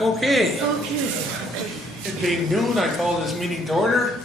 Okay. It being noon, I call this meeting to order.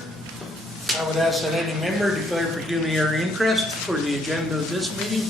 I would ask that any member declare pecuniary interest for the agenda of this meeting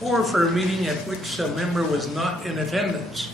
or for a meeting at which a member was not in attendance.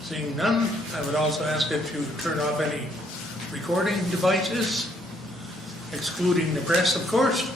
Seeing none, I would also ask that you turn off any recording devices, excluding the press, of course.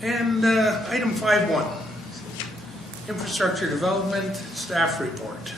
And item 5.1, infrastructure development staff report.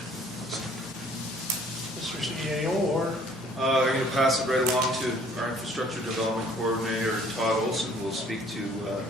Mr. CAO, or? I'm going to pass it right along to our infrastructure development coordinator, Todd Olson, who will speak to a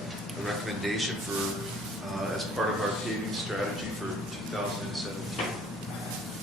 recommendation for as part of our paving strategy for 2017.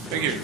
Thank you.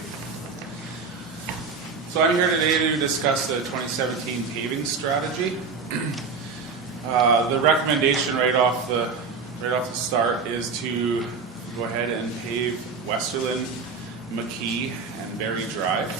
So I'm here today to discuss the 2017 paving strategy. The recommendation right off the start is to go ahead and pave Westerland, McKee, and Berry Drive.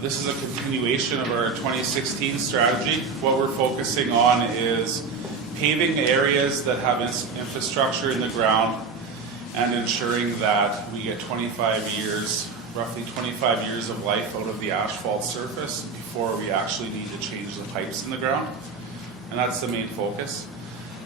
This is a continuation of our 2016 strategy. What we're focusing on is paving areas that have infrastructure in the ground and ensuring that we get roughly 25 years of life out of the asphalt surface before we actually need to change the pipes in the ground. And that's the main focus.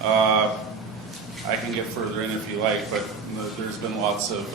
I can get further in if you like, but there's been lots of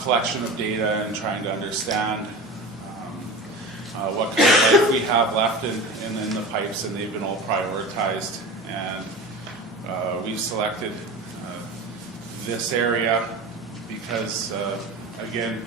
collection of data and trying to understand what kind of life we have left in the pipes, and they've been all prioritized. And we've selected this area because, again,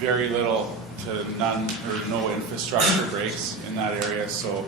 very little to none or no infrastructure breaks in that area. So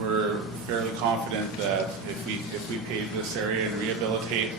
we're fairly confident that if we pave this area and rehabilitate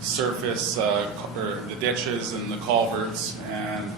surface or the ditches and the culverts and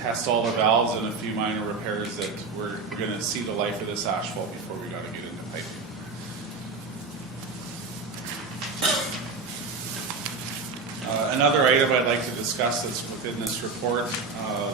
test all the valves and a few minor repairs, that we're going to see the life of this asphalt before we got to get into piping. Another item I'd like to discuss that's within this report,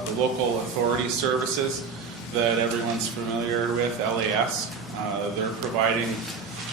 the local authority services that everyone's familiar with, LAS. They're providing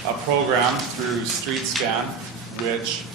a program through StreetScan, which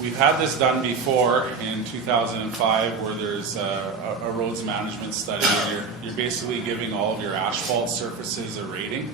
we've had this done before in 2005, where there's a roads management study where you're basically giving all of your asphalt surfaces a rating.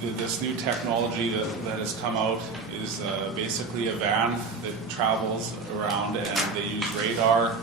This new technology that has come out is basically a van that travels around, and they use radar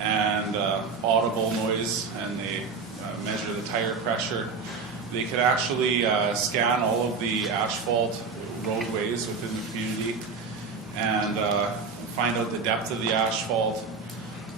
and audible noise, and they measure the tire pressure. They can actually scan all of the asphalt roadways within the community and find out the depth of the asphalt,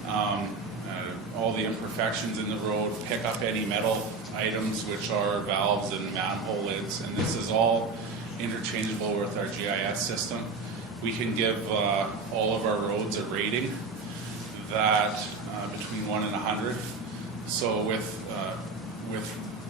all the imperfections in the road, pick up any metal items, which are valves and manhole lids, and this is all interchangeable with our GIS system. We can give all of our roads a rating that between 1 and 100. So with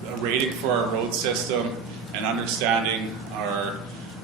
a rating for our road system and understanding our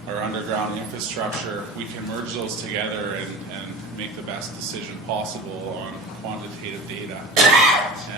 underground infrastructure, we can merge those together and make the best decision possible on quantitative data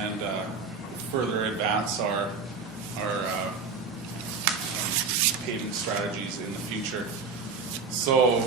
and further advance our paving strategies in the future. So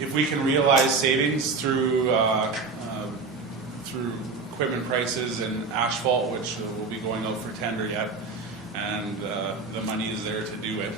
if we can realize savings through equipment prices and asphalt, which will be going out for tender yet, and the money is there to do it,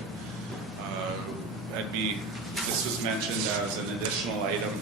this was mentioned as an additional item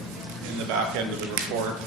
in the back end of the report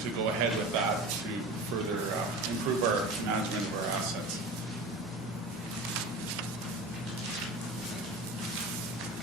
to go ahead with that to further improve our management of our assets.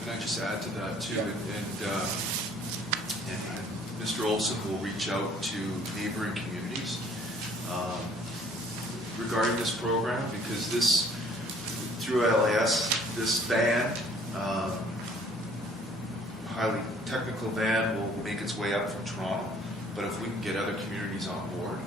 Can I just add to that too? Yeah. And Mr. Olson will reach out to neighboring communities regarding this program, because this, through LAS, this van, highly technical van, will make its way up from Toronto. But if we can get other communities on board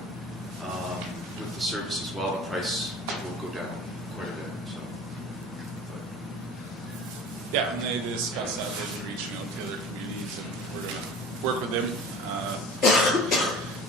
with the service as well, the price will go down quite a bit. So, yeah, and they discussed that they've been reaching out to other communities, and we're going to work with them.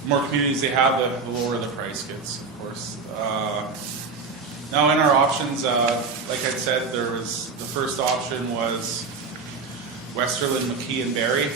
The more communities they have, the lower the price gets, of course. Now, in our options, like I said, there was the first option was Westerland, McKee, and Barrie,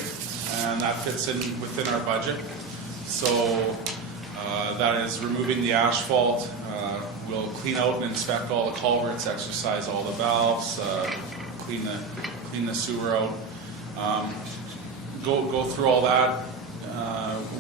and that fits in within our budget. So that is removing the asphalt. We'll clean out and inspect all the culverts, exercise all the valves, clean the sewer out. Go through all that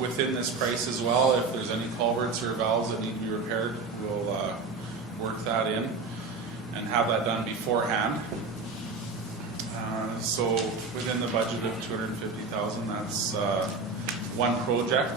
within this price as well. If there's any culverts or valves that need to be repaired, we'll work that in and have that done beforehand. So within the budget of $250,000, that's one project.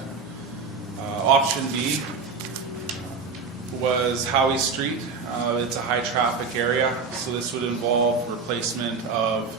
Option B was Howie Street. It's a high traffic area, so this would involve replacement of,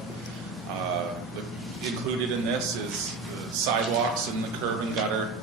included in this is the sidewalks and the curb and gutter,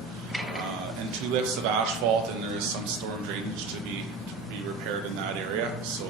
and 2 lifts of asphalt, and there is some storm drainage to be repaired in that area. So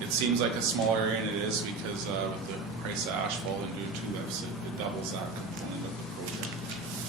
it seems like a small area, and it is, because with the price of asphalt and doing 2 lifts, it doubles that component of the project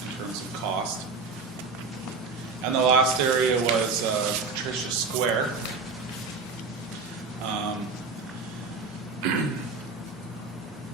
in terms of cost. And the last area was Patricia Square.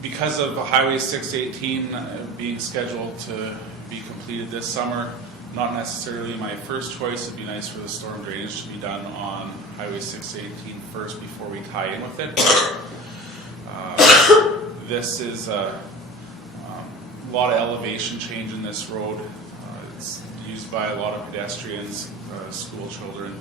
Because of Highway 618 being scheduled to be completed this summer, not necessarily my first choice. It'd be nice for the storm drainage to be done on Highway 618 first before we tie in with it. This is a lot of elevation change in this road. It's used by a lot of pedestrians, school children,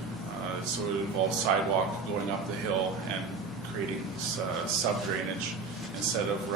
so it involves sidewalk going up the hill and creating sub-drainage instead of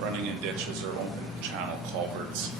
running in ditches or open channel culverts.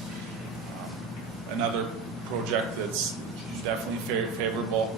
Another project that's definitely favorable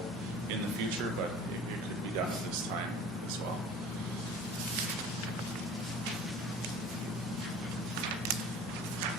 in the future, but it could be done at this time as well.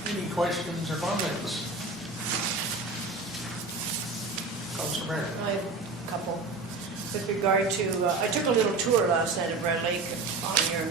Any questions or comments? Councilor Mayor. I have a couple. With regard to, I took a little tour last night of Red Lake on your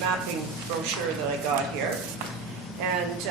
mapping brochure that I got here, and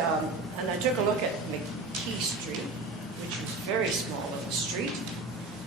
I took a look at McKee Street, which is very small little street.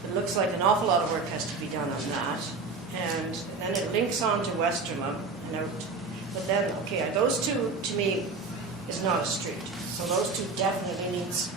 It looks like an awful lot of work has to be done on that, and then it links on to Westerland and out. But then, okay, those two to me is not a street, so those two definitely needs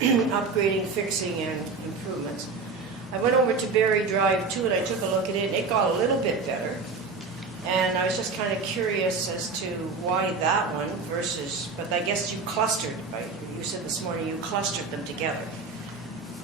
upgrading, fixing, and improvements. I went over to Barrie Drive too, and I took a look at it. It got a little bit better, and I was just kind of curious as to why that one versus. But I guess you clustered, right? You said this morning you clustered them together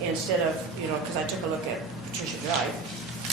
instead of, because I took a look at Patricia Drive,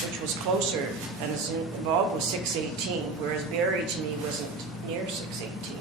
which was closer and is involved with 618, whereas Barrie to me wasn't near 618.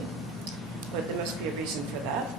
But there must be a reason for that.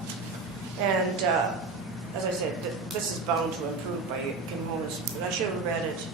And as I said, this is bound to improve by Kim Holmes. But I should have read it,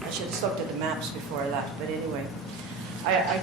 I should have looked at the maps before I left. But anyway, I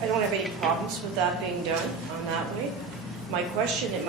don't have any problems with that being done on that way. My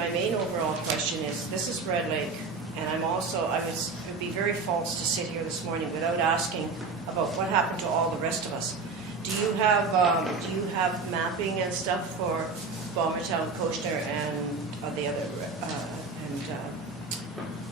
main overall question is, this is Red Lake, and it would be very false to sit here this morning without asking about what happened to all the rest of us. Do you have mapping and stuff for Bombertown, Koshner, and the other,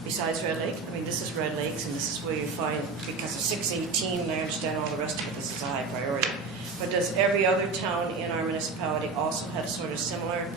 besides Red Lake? I mean, this is Red Lakes, and this is where you find, because of 618, I understand all the rest of it, this is a high priority. But does every other town in our municipality also have sort of similar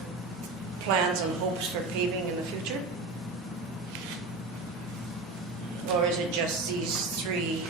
plans and hopes for paving in the future? Or is it just these 3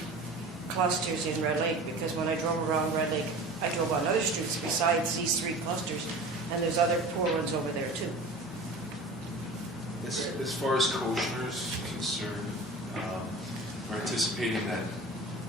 clusters in Red Lake? Because when I drove around Red Lake, I drove on other streets besides these 3 clusters, and there's other poor ones over there too. As far as Koshner is concerned, we're anticipating that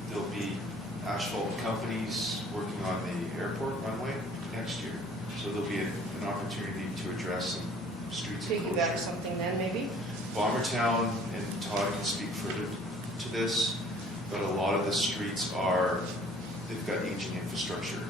there'll be asphalt companies working on the airport runway next year. So there'll be an opportunity to address some streets in Piggyback Koshner. something then maybe? Bombertown, and Todd can speak further to this, but a lot of the streets they've got aging infrastructure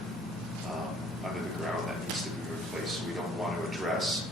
under the ground that needs to be replaced. So we don't want to address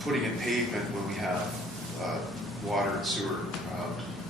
putting in pavement when we have water and sewer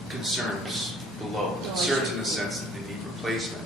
concerns below. Concerns in the sense that they need replacement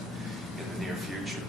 in the near future.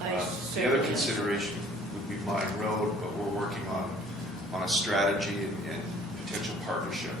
The other consideration would be Mine Road, but we're working on a strategy and potential partnership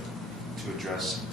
to address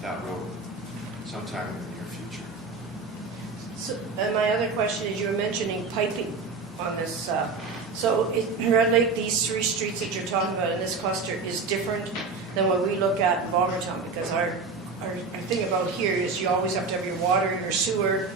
that road sometime in the near future. So, and my other question is, you were mentioning piping on this. So in Red Lake, these 3 streets that you're talking about in this cluster is different than what we look at in Bombertown, because our thing about here is you always have to have your water, your sewer,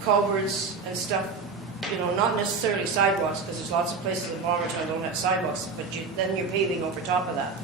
culverts and stuff, you know, not necessarily sidewalks, because there's lots of places in Bombertown don't have sidewalks, but then you're paving over top of that.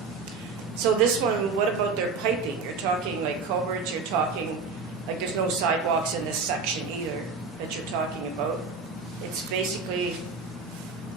So this one, what about their piping? You're talking like culverts, you're talking, like there's no sidewalks in this section either that you're talking about. It's basically,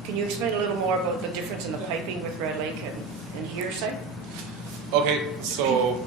can you explain a little more about the difference in the piping with Red Lake and Hearsay? Okay, so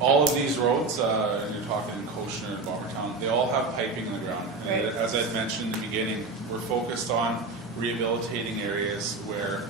all of these roads, and you're talking Cochenour and Bombertown, they all have piping in the ground. And Right. as I'd mentioned in the beginning, we're focused on rehabilitating areas where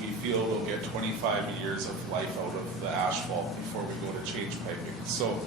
we feel we'll get 25 years of life out of the asphalt before we go to change piping. So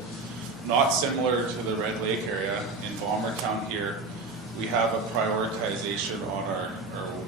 not similar to the Red Lake area, in Bombertown here, we have a prioritization on our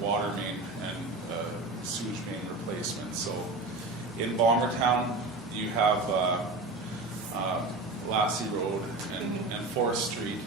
water main and sewage main replacement. So in Bombertown, you have Lassie Road and Forest Street,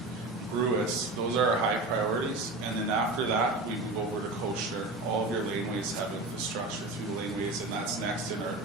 Brewis. Those are our high priorities. And then after that, we move over to Cochenour. All of your laneways have infrastructure through the laneways, and that's next in our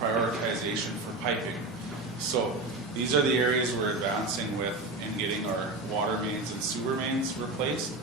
prioritization for piping. So these are the areas we're advancing with in getting our water mains and sewer mains replaced.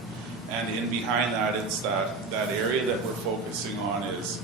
And in behind that, it's that area that we're focusing on is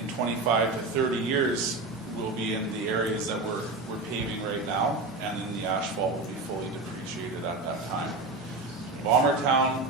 in 25 to 30 years, we'll be in the areas that we're paving right now, and then the asphalt will be fully depreciated at that time. Bombertown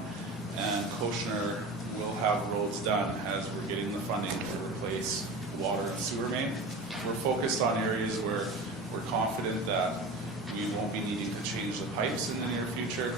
and Cochenour will have roads done as we're getting the funding to replace water and sewer main. We're focused on areas where we're confident that we won't be needing to change the pipes in the near future,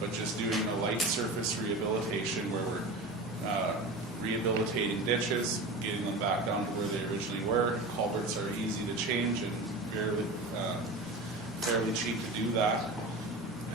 but just doing a light surface rehabilitation where we're rehabilitating ditches, getting them back down to where they originally were. Culverts are easy to change and fairly cheap to do that.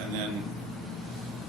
And then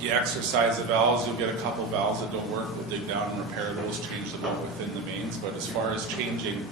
you exercise the valves, you'll get a couple valves that don't work, we'll dig down and repair those, change them out within the mains. But as far as changing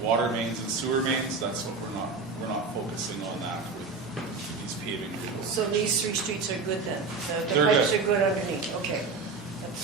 water mains and sewer mains, that's what we're not focusing on that with these paving rules. So these 3 streets are good then? The They're pipes good. are good underneath, okay.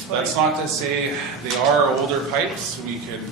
That's not to say they are older pipes. We can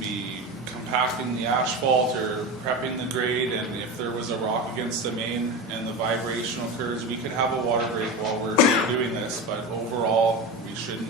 be compacting the asphalt or prepping the grade, and if there was a rock against the main and the vibration occurs, we could have a water break while we're doing this. But overall, we shouldn't.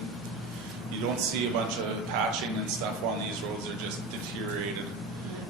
You don't see a bunch of patching and stuff on these roads. They're just deteriorated,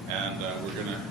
and we're gonna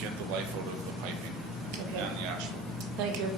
get the life out of the piping Okay. and the asphalt. Thank you.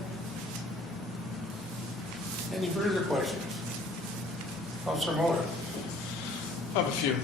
Any further questions? Councilor Moore? I have a few.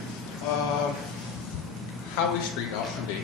Howie Street, option B,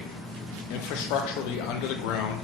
infrastructurally under the ground,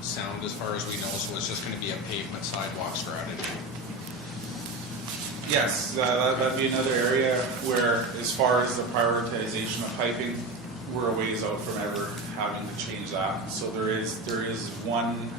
sound as far as we know, so it's just going to be a pavement sidewalk strategy. Yes, that'd be another area where, as far as the prioritization of piping, we're a ways out from ever having to change that. So there is 1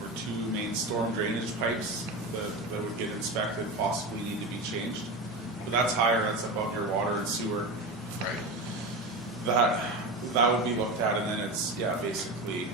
or 2 main storm drainage pipes that would get inspected, possibly need to be changed. But that's higher, that's above your water and sewer. Right. That would be looked at, and then it's, basically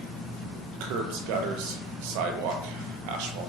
curbs, gutters, sidewalk, asphalt.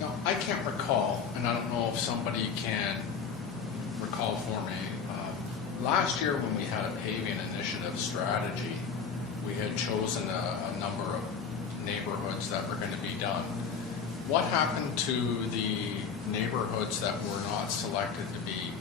Now, I can't recall, and I don't know if somebody can recall for me, last year when we had a paving initiative strategy, we had chosen a number of neighborhoods that were going to be done. What happened to the neighborhoods that were not selected to be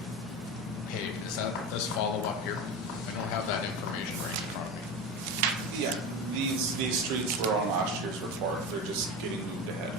paved? Is that this follow-up here? I don't have that information right in front of me. Yeah, these streets were on last year's report. They're just getting moved ahead.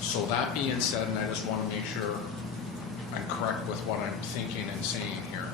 So that being said, and I just want to make sure I'm correct with what I'm thinking and saying here.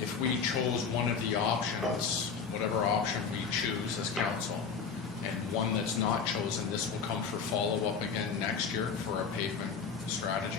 If we chose one of the options, whatever option we choose as council, and one that's not chosen, this will come for follow-up again next year for a pavement strategy?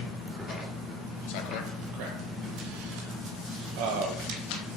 Is that correct? Correct.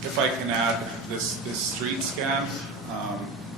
If I can add this street scan,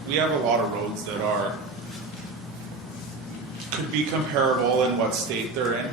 we have a lot of roads that could be comparable in what state they're in.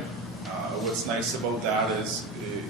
What's nice about that is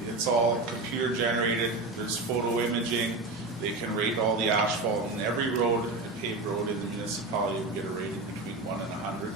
it's all computer generated. There's photo imaging. They can rate all the asphalt, and every road, a paved road in the municipality will get a rating between 1 and 100.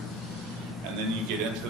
And then you get into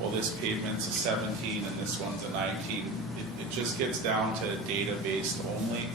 well, this pavement's a 17 and this one's a 19. It just gets down to data-based only,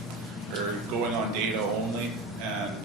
or going on data only, and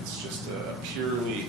it's just a purely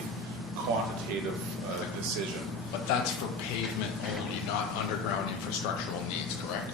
quantitative decision. But that's for pavement only, not underground infrastructural needs, correct?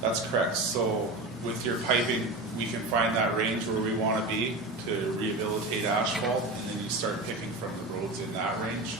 That's correct. So with your piping, we can find that range where we want to be to rehabilitate asphalt, and then you start picking from the roads in that range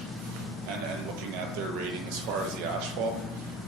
and then looking at their rating as far as the asphalt,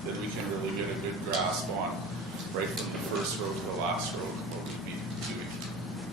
that we can really get a good grasp on right from the first road to the last road what we'd be doing.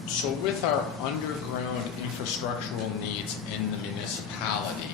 So with our underground infrastructural needs in the municipality,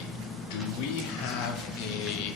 do we have a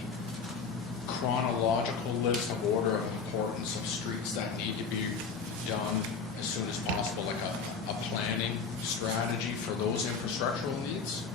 chronological list of order of importance of streets that need to be done as soon as possible, like a planning strategy for those infrastructural needs?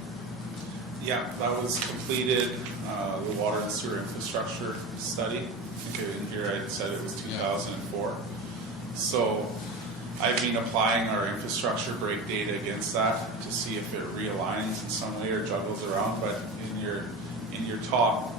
Yeah, that was completed, the water and sewer infrastructure study. I think in here I said it was 2004. So I've been applying our infrastructure break data against that to see if it realigns in some way or juggles around. But in your top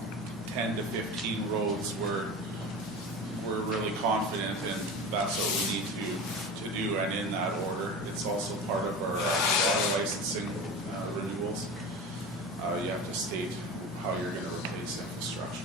10 to 15 roads, we're really confident, and that's what we need to do, and in that order. It's also part of our water licensing renewals. You have to state how you're going to replace infrastructure.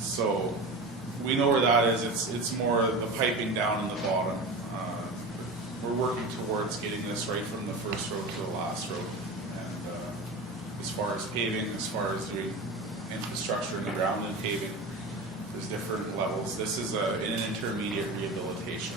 So we know where that is. It's more the piping down in the bottom. We're working towards getting this right from the first road to the last road. And as far as paving, as far as doing infrastructure in the ground and paving, there's different levels. This is an intermediate rehabilitation.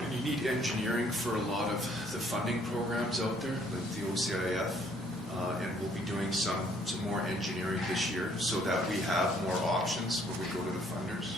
And you need engineering for a lot of the funding programs out there, like the OCIF. And we'll be doing some more engineering this year so that we have more options when we go to the funders.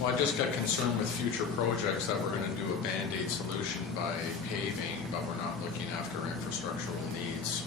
Well, I just got concerned with future projects that we're going to do a Band-Aid solution by paving, but we're not looking after infrastructural needs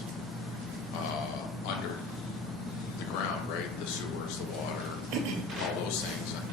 under the ground, right? The sewers, the water, all those things. And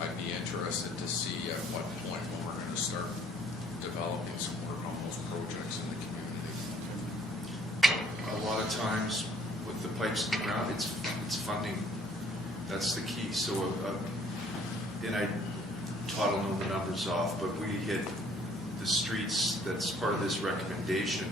I'd be interested to see at what point when we're going to start developing some work on those projects in the community. A lot of times with the pipes in the ground, it's funding. That's the key. So, and Todd will know the numbers off, but we hit the streets that's part of this recommendation.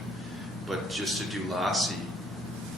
But just to do Lassie,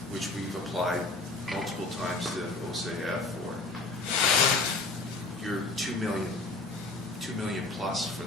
which we've applied multiple times to OCF for, you're $2 million plus for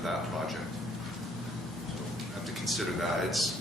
that project. So you have to consider that. It's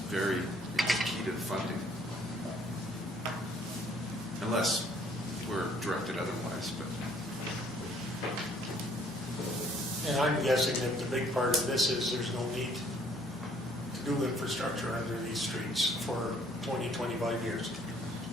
key to the funding. Unless we're directed otherwise, but. And I'm guessing that the big part of this is there's no need to do infrastructure under these streets for 20, 25 years.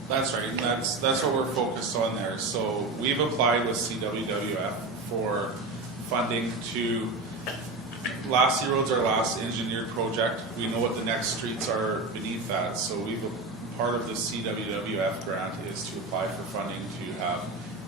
That's right. That's what we're focused on there. So we've applied with CWWF for funding to. Lassie Road's our last engineered project. We know what the next streets are beneath that. So part of the CWWF grant is to apply for funding to have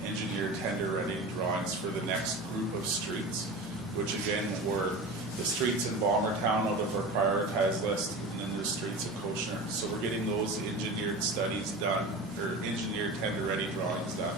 engineered tender-ready drawings for the next group of streets, which again were the streets in Bombertown out of our prioritized list, and then the streets in Koshner. So we're getting those engineered studies done, or engineered tender-ready drawings done,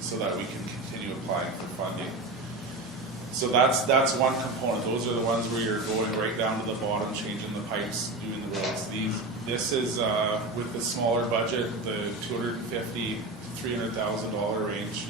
so that we can continue applying for funding. So that's one component. Those are the ones where you're going right down to the bottom, changing the pipes, doing the roads. This is with the smaller budget, the $250,000 to $300,000 range.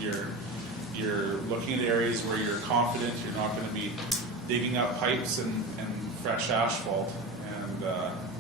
You're looking at areas where you're confident you're not going to be digging up pipes and fresh asphalt, and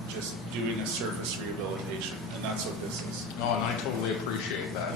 just doing a surface rehabilitation, and that's what this is. No, and I totally appreciate that.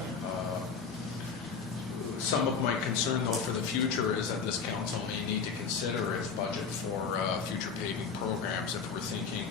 Some of my concern, though, for the future is that this council may need to consider its budget for future paving programs. If we're thinking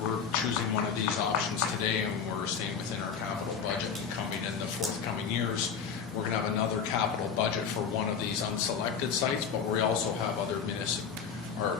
we're choosing one of these options today and we're staying within our capital budget, and coming in the forthcoming years, we're going to have another capital budget for one of these unselected sites, but we also have other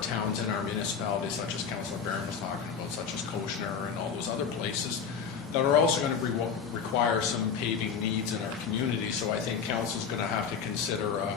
towns in our municipality, such as Councillor Barron was talking about, such as Koshner and all those other places, that are also going to require some paving needs in our community. So I think council is going to have to consider a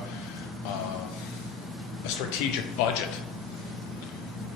strategic budget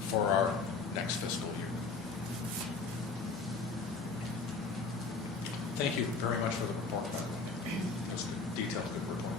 for our next fiscal year. Thank you very much for the report, by the way. It was a detailed, good report.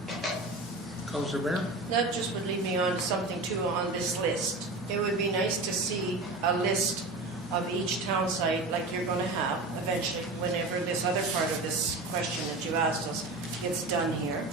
Councillor Bear? That just would lead me on to something too on this list. It would be nice to see a list of each town site like you're going to have eventually whenever this other part of this question that you asked us gets done here.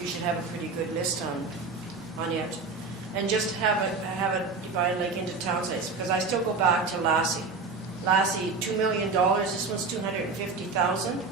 You should have a pretty good list on it. And just have it divided like into town sites, because I still go back to Lassie. Lassie, $2 million, this one's $250,000.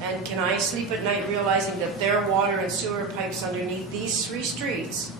And can I sleep at night realizing that their water and sewer pipes underneath these 3 streets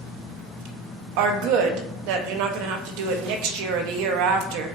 are good, that you're not going to have to do it next year or the year after,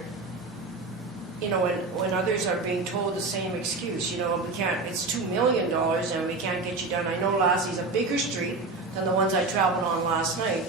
you know, when others are being told the same excuse, you know, we can't, it's $2 million and we can't get you done. I know Lassie's a bigger street than the ones I traveled on last night,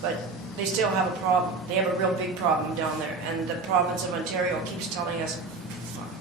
but they still have a problem. They have a real big problem down there, and the province of Ontario keeps telling us,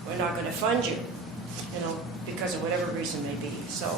we're not going to fund you, you know, because of whatever reason may be. So,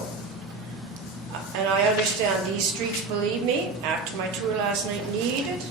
and I understand these streets, believe me, after my tour last night, need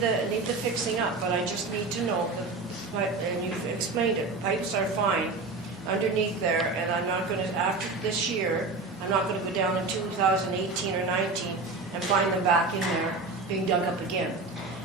the fixing up, but I just need to know that, and you've explained it, pipes are fine underneath there, and I'm not going to, after this year, I'm not going to go down in 2018 or 19 and find them back in there being dug up again.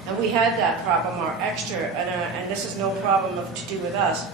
And we had that problem, our extra, and this is no problem to do with us,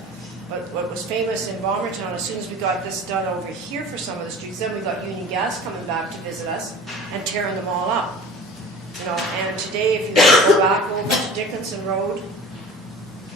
but what was famous in Bombertown, as soon as we got this done over here for some of the streets, then we got Union Gas coming back to visit us and tearing them all up. You know, and today, if you go back over to Dickinson Road,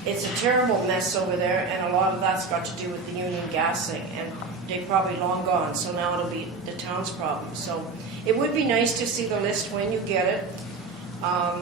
it's a terrible mess over there, and a lot of that's got to do with the Union Gas thing, and they're probably long gone, so now it'll be the town's problem. So it would be nice to see the list when you get it,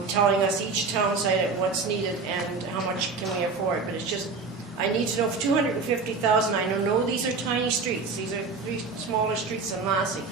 telling us each town site and what's needed and how much can we afford. But it's just, I need to know for $250,000. I know these are tiny streets. These are 3 smaller streets than Lassie.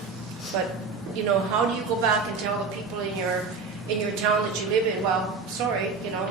But you know, how do you go back and tell the people in your town that you live in, well, sorry, you know,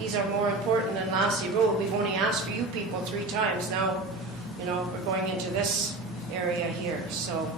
these are more important than Lassie Road. We've only asked for you people 3 times. Now, you know, we're going into this area here. So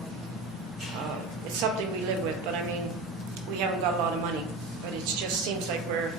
it's something we live with. But I mean, we haven't got a lot of money. But it just seems like we're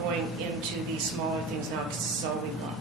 going into these smaller things now because this is all we've got.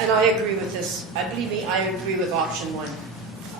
And I agree with this. Believe me, I agree with option 1.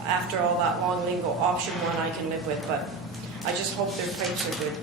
After all that long lingo, option 1 I can live with. But I just hope their pipes are good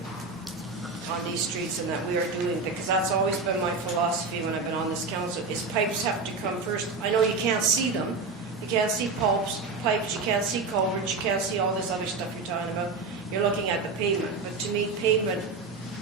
on these streets and that we are doing, because that's always been my philosophy when I've been on this council, is pipes have to come first. I know you can't see them. You can't see pipes, you can't see culverts, you can't see all this other stuff you're talking about. You're looking at the pavement. But to me, pavement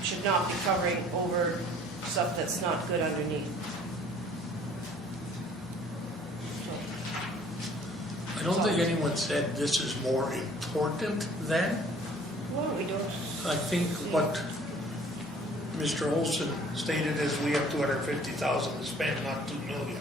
should not be covering over stuff that's not good underneath. I don't think anyone said this is more important than. Well, we don't. I think what Mr. Olson stated is we have $250,000 to spend, not $2 million.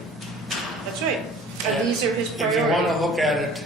That's right. And these are his If priorities. you want to look at it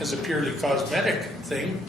as a purely cosmetic thing,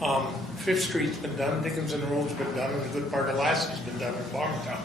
5th Street's been done, Dickinson Road's been done, and a good part of Lassie's been done in Longtown.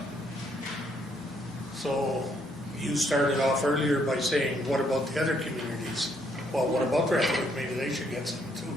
So you started off earlier by saying, what about the other communities? Well, what about Redwood? Maybe they should get some too.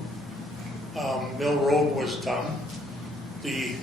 Mill Road was done. The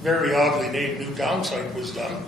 very oddly named New Town site was done.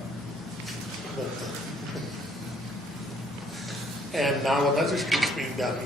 And now another street's being done.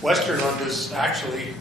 Westerland is actually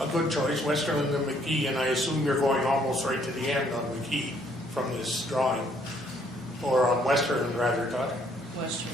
a good choice, Westerland and McKee, and I assume you're going almost right to the end on McKee from this drawing, or on Westerland rather, Todd. Western.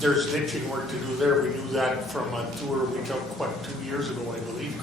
There's ditching work to do there. We knew that from a tour we took, 2 years ago, I believe.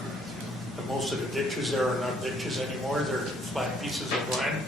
And most of the ditches there are not ditches anymore. They're flat pieces of land.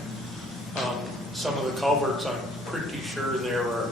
Some of the culverts, I'm pretty sure they are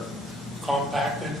compacted,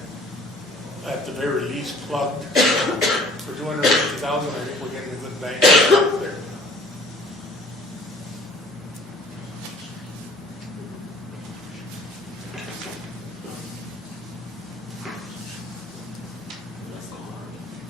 at the very least plugged. For $250,000, I think we're getting a good bang out there.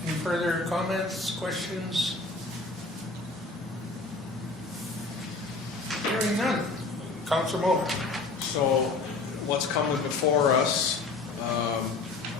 Any further comments, questions? Hearing none. Councilor Moller. So what's coming before us,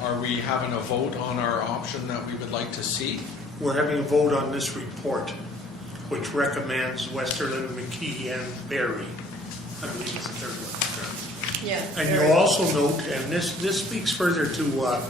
are we having a vote on our option that we would like to see? We're having a vote on this report, which recommends Westerland, McKee, and Barrie. I believe it's the third one. Yeah. And very- you'll also note, and this speaks further to what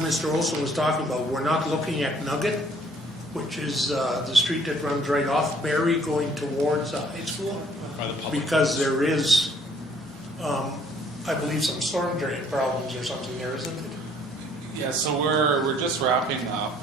Mr. Olson was talking about, we're not looking at Nugget, which is the street that runs right off Barry going towards high school, By the public. because there is, I believe, some storm drain problems or something there, isn't it? Yeah, so we're just wrapping up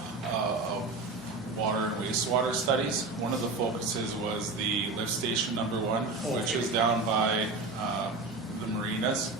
water and wastewater studies. One of the focuses was the lift station number 1, which Okay. is down by the marinas.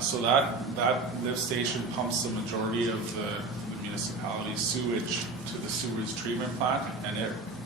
So that lift station pumps the majority of the municipality's sewage to the sewage treatment plant, and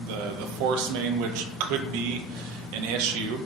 the force main, which could be an issue,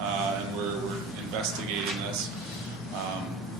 and we're investigating this.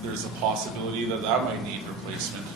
There's a possibility that might need replacement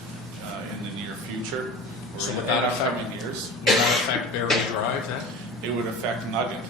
in the near future. Or So in would the that affect- coming years. Would that affect Berry Drive then? It would affect Nugget.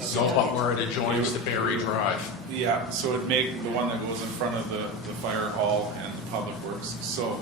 So what where it adjoins the Berry Drive? Yeah, so it'd make the one that goes in front of the fire hall and the public works. So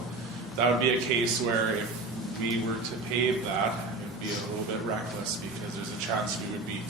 that would be a case where if we were to pave that, it'd be a little bit reckless because there's a chance we would be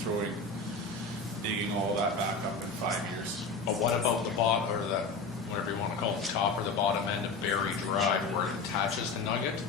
digging all that back up in 5 years. But what about the bottom, or the, whatever you want to call it, top or the bottom end of Berry Drive where it attaches to Nugget?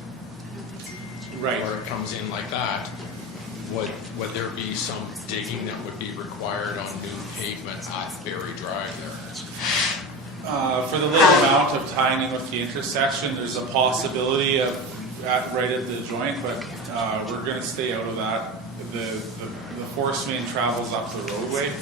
Right. Where it comes in like that, would there be some digging that would be required on new pavement at Berry Drive there? For the little amount of tying in with the intersection, there's a possibility of right at the joint, but we're going to stay out of that. The force main travels up the roadway,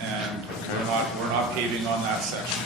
and we're not paving on that section.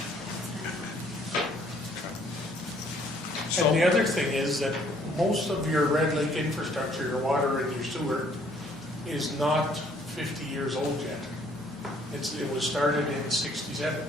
And the other thing is that most of your Red Lake infrastructure, your water and your sewer, is not 50 years old yet. It was started in 67,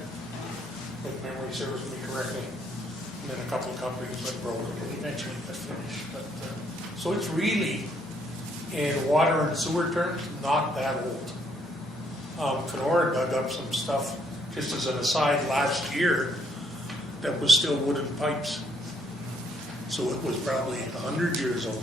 if memory serves me correctly. And then a couple of companies went broke and eventually got finished. But, so it's really, in water and sewer terms, not that old. Kenora dug up some stuff, just as an aside, last year that was still wooden pipes. So it was probably 100 years old.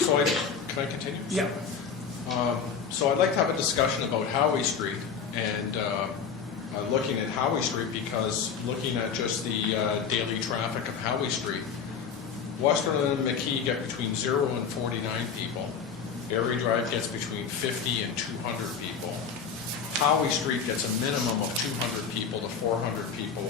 So can I continue? Yeah. So I'd like to have a discussion about Howie Street and looking at Howie Street, because looking at just the daily traffic of Howie Street, Westerland and McKee get between 0 and 49 people. Berry Drive gets between 50 and 200 people. Howie Street gets a minimum of 200 people to 400 people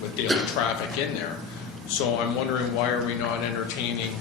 with daily traffic in there. So I'm wondering, why are we not entertaining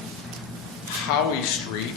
Howie Street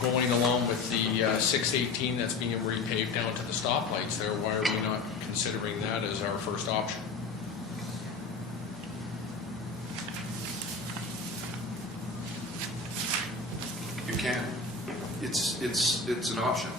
going along with the 618 that's being repaved down to the stoplights there? Why are we not considering that as our first option? You can. It's an option.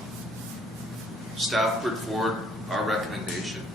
Staff put forward our recommendation.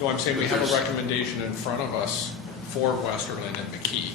No, I'm saying we have a recommendation in front of us for Westerland and McKee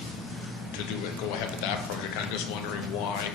to do it, go ahead with that project. I'm just wondering why,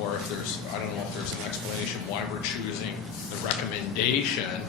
or if there's, I don't know if there's an explanation why we're choosing the recommendation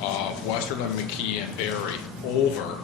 of Westerland, McKee, and Berry over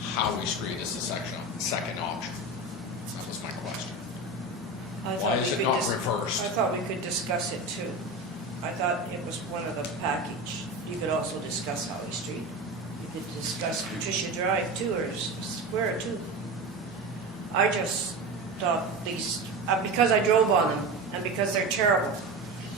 Howie Street as the second option. That was my question. I Why thought is we it could not reversed? I thought we could discuss it too. I thought it was one of the package. You could also discuss Holly Street. You could discuss Patricia Drive too, or Square too. I just thought these, because I drove on them and because they're terrible,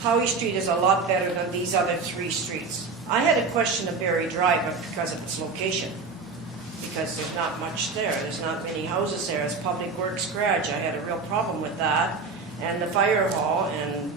Howie Street is a lot better than these other 3 streets. I had a question of Berry Drive but because of its location, because there's not much there. There's not many houses there. It's Public Works garage. I had a real problem with that, and the fire hall, and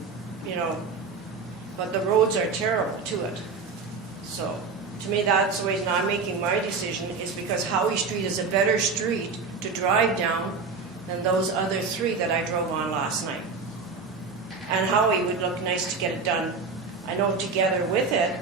but the roads are terrible to it. So to me, that's the reason I'm making my decision, is because Howie Street is a better street to drive down than those other 3 that I drove on last night. And Howie would look nice to get it done, I know, together with it,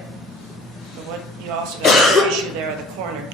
but what you also got an issue there at the corner.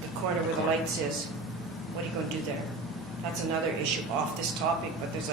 The corner where the lights is. What are you going to do there? That's another issue off this topic, but there's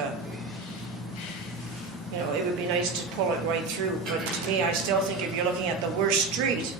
it would be nice to pull it right through, but to me, I still think if you're looking at the worst street,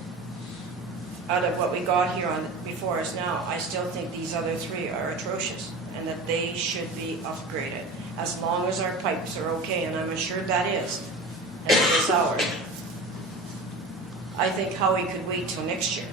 out of what we got here on, before us now, I still think these other three are atrocious and that they should be upgraded, as long as our pipes are okay, and I'm assured that is, at this hour. I think Howie could wait till next year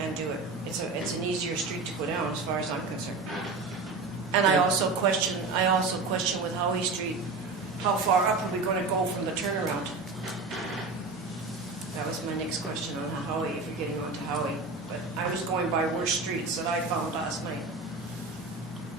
and do it. It's an easier street to go down as far as I'm concerned. And I also question with Howie Street, how far up are we going to go from the turnaround? That was my next question on Howie, if you're getting onto Howie. But I was going by worse streets that I found last night.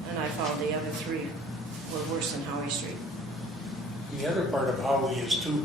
And I found the other three were worse than Howie Street. The other part of Howie is too,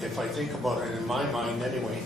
if I think about it in my mind anyway,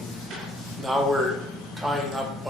now we're tying up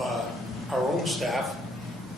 our own staff,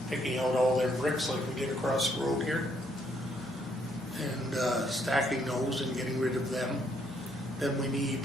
picking out all their bricks like we did across the road here, and stacking those and getting rid of them. Then we need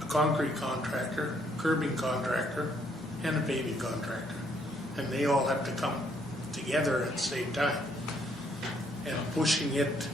a concrete contractor, curbing contractor, and a paving contractor. And they all have to come together at the same time. And pushing it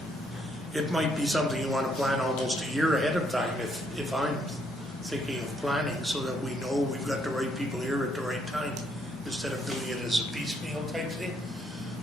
might be something you want to plan almost a year ahead of time if I'm thinking of planning, so that we know we've got the right people here at the right time, instead of doing it as a piecemeal type thing.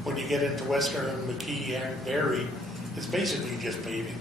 When you get into Western and McKee and Barrie, it's basically just paving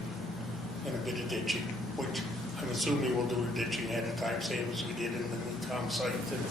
and a bit of ditching, which I'm assuming we'll do the ditching ahead of time, same as we did in the Newtown site, and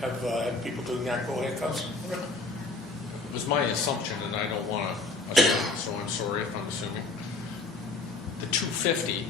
have people doing that. Go ahead, Councilor. It was my assumption, and I don't want to assume, so I'm sorry if I'm assuming. The 250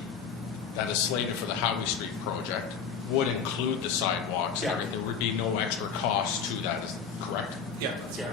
that is slated for the Howie Street project would include the sidewalks. Yeah. There would be no extra cost to that, is correct? Yeah, that's right.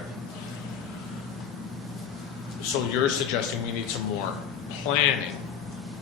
So you're suggesting we need some more planning?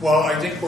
Well, I think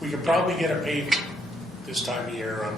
we could probably get a paved this time of year.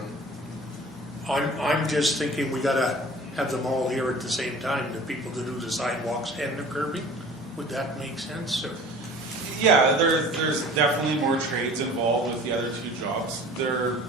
I'm just thinking we gotta have them all here at the same time, the people to do the sidewalks and the curbing. Would that make sense? Or? Yeah, there's definitely more trades involved with the other two jobs. They're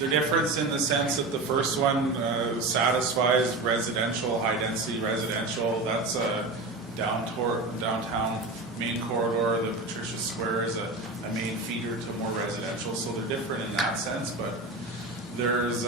different in the sense that the first one satisfies residential, high-density residential. That's a downtown main corridor. The Patricia Square is a main feeder to more residential, so they're different in that sense. But there's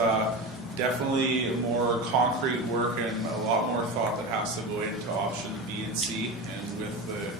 definitely more concrete work and a lot more thought that has to go into option B and C. And with the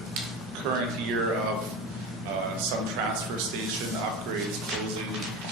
current year of some transfer station upgrades,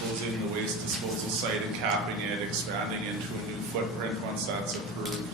closing the waste disposal site and capping it, expanding into a new footprint once that's approved,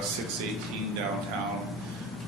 618 downtown,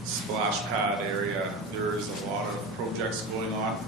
splash pad area. There is a lot of projects going on.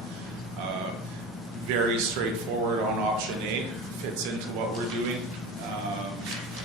Very straightforward on option A, fits into what we're doing.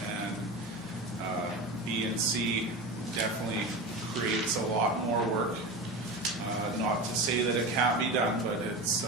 And B and C definitely creates a lot more work. Not to say that it can't be done, but it's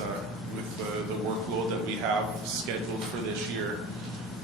with the workload that we have scheduled for this year,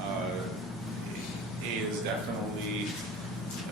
A is definitely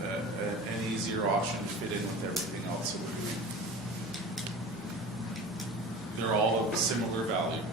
an easier option to fit in with everything else that we're doing. They're all of similar value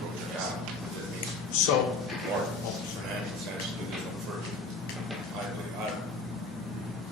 projects. So,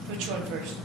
Which one first?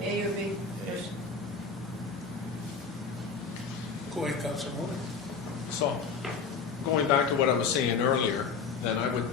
A or B first? Go ahead, Councilor Moore. So, going back to what I was saying earlier, then I would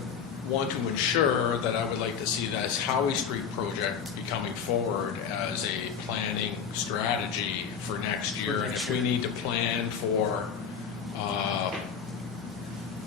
want to ensure that I would like to see this Howie Street project be coming forward as a planning strategy for next year. And if we need to plan for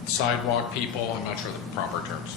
sidewalk people, I'm not sure the proper terms,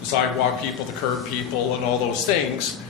the sidewalk people, the curb people, and all those things,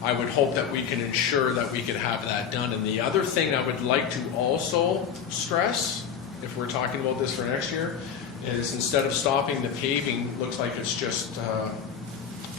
I would hope that we can ensure that we could have that done. And the other thing I would like to also stress, if we're talking about this for next year, is instead of stopping the paving, looks like it's just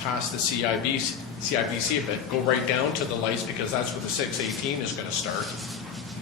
past the CIBC a bit, go right down to the lights, because that's where the 618 is going to start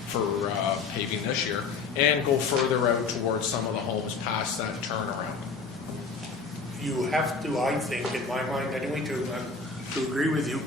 for paving this year, and go further out towards some of the homes past that turnaround. You have to, I think, in my mind anyway, to agree with you,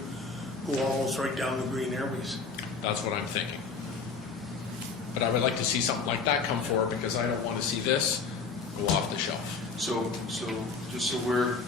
go almost right down the Green Airways. That's what I'm thinking. But I would like to see something like that come forward, because I don't want to see this go off the shelf. So just so we're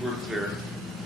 clear,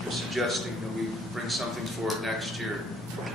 you're suggesting that we bring something forward next year,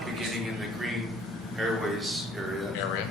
beginning in the Green Airways area,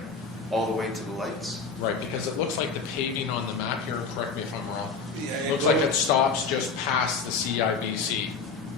all the way to the lights. Right, because it looks like the paving on the map here, and correct me if I'm wrong, Yeah, looks like it stops just past the CIBC.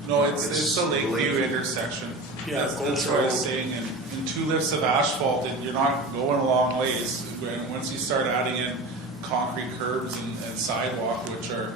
No, it's It's the Lakeview Lakeview. intersection. Yeah, That's Gold what I was Road. saying, and 2 lifts of asphalt, and you're not going a long ways. Once you start adding in concrete curbs and sidewalk, which are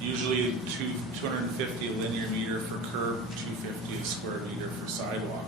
usually 250 a linear meter for curb, 250 a square meter for sidewalk.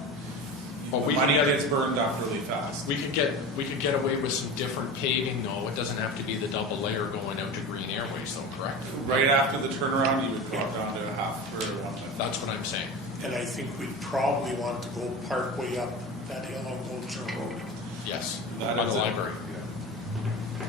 But The we money can- gets burned up really fast. We could get away with some different paving though, it doesn't have to be the double layer going out to Green Airways though, correct? Right after the turnaround, you would drop down to a half or a 1 lift. That's what I'm saying. And I think we'd probably want to go partway up that hill on Goldshire Road. Yes, That by the is it. library.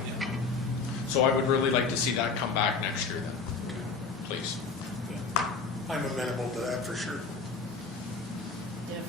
Yeah. So I would really like to see that come back next year then, please. I'm amenable to that for sure. Definitely.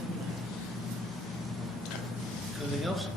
Anything else?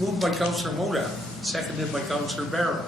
Moved by Councillor Moda, seconded by Councillor Barron.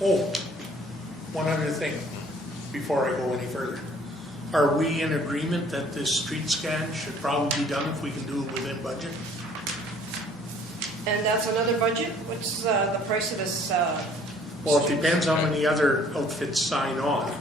Oh, one other thing, before I go any further. Are we in agreement that this street scan should probably be done if we can do it within budget? And that's another budget? What's the price of this? Well, it depends how many other outfits sign on,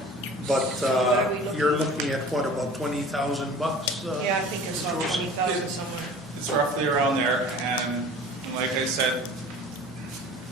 but What are we looking you're looking at what, about $20,000? Yeah, I think it's about 20,000 somewhere. It's roughly around there, and like I said,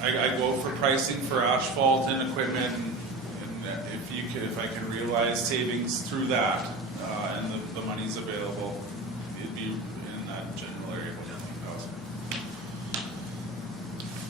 I go for pricing for asphalt and equipment, and if I can realize savings through that, and the money's available, it'd be in that general area, 20,000.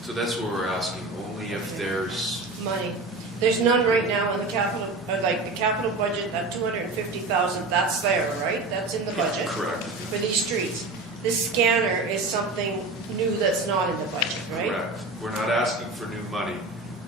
So that's what we're asking, only if there's, Money. There's none right now in the capital, like the capital budget, that 250,000, that's there, right? That's in the budget. correct, For these streets. This scanner is something new that's not in the budget, right? correct. We're not asking for new money,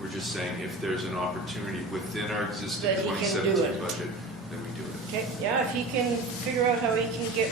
we're just saying if there's an opportunity within our existing That he can do 2017 it. budget, then we do it. Okay, yeah, if he can figure out how he can get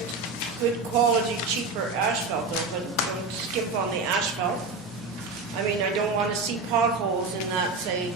good quality, cheaper asphalt, don't skip on the asphalt. I mean, I don't want to see potholes in that, say,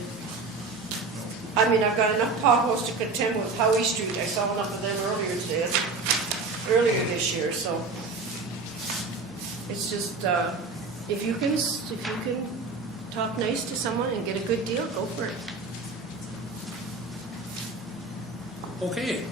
I mean, I've got enough potholes to contend with Howie Street. I saw enough of them earlier this year, so. It's just, if you can talk nice to someone and get a good deal, go for it. Okay.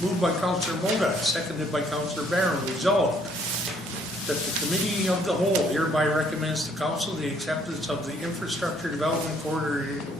Moved by Councillor Moda, seconded by Councillor Barron, resolved that the Committee of the Whole hereby recommends to Council the acceptance of the Infrastructure Development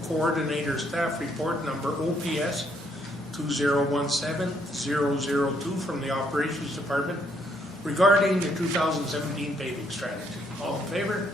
Coordinator Staff Report number OPS 2017-002 from the Operations Department regarding the 2017 paving strategy. All in favor?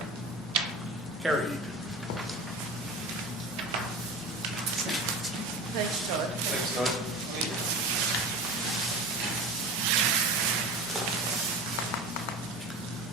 Carried. Thanks, Todd. Thanks, Todd.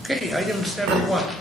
Okay, item 7.1.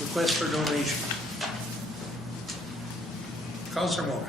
Request for donation. Councillor Moda.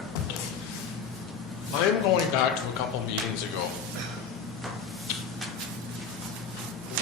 I'm going back to a couple meetings ago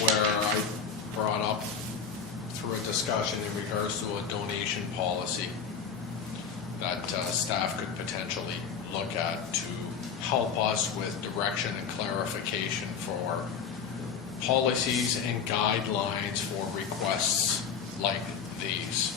where I brought up through a discussion in regards to a donation policy that staff could potentially look at to help us with direction and clarification for policies and guidelines for requests like these.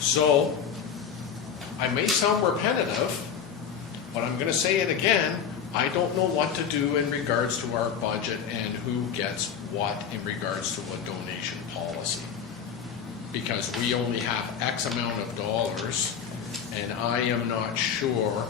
So, I may sound repetitive, but I'm going to say it again. I don't know what to do in regards to our budget and who gets what in regards to a donation policy. Because we only have X amount of dollars, and I am not sure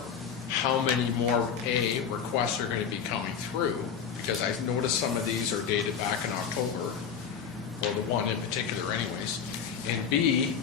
how many more requests are going to be coming through. Because I've noticed some of these are dated back in October, or the one in particular anyways. And B,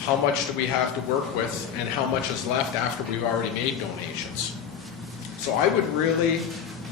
how much do we have to work with and how much is left after we've already made donations? So I would really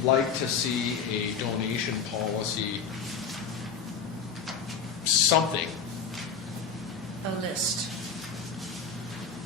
like to see a donation policy, something A list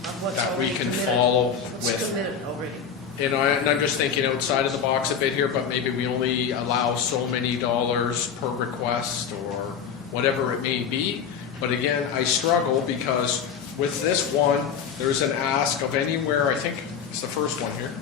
of what's that we already can committed. follow What's with. committed already. And I'm just thinking outside of the box a bit here, but maybe we only allow so many dollars per request or whatever it may be. But again, I struggle because with this one, there's an ask of anywhere, I think it's the first one here,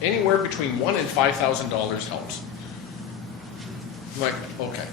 anywhere between $1,000 and $5,000 helps. I'm like, okay.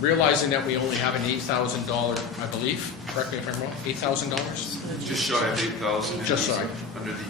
realizing that we only have an $8,000, I believe, correct me if I'm wrong, $8,000? Just shy of 8,000. Just shy. Under the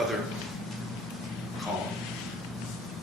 other column.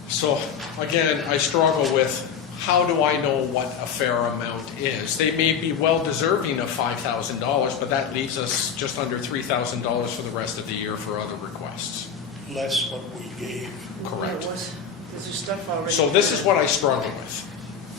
So again, I struggle with how do I know what a fair amount is? They may be well deserving of $5,000, but that leaves us just under $3,000 for the rest of the year for other requests. Less what we gave. Correct. Because there's stuff already. So this is what I struggle with.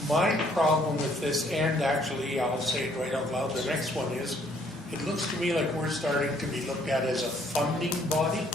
My problem with this, and actually, I'll say it right out loud, the next one is, it looks to me like we're starting to be looked at as a funding body.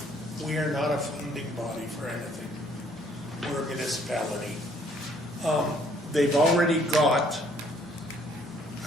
We are not a funding body for anything. We're a municipality. They've already got,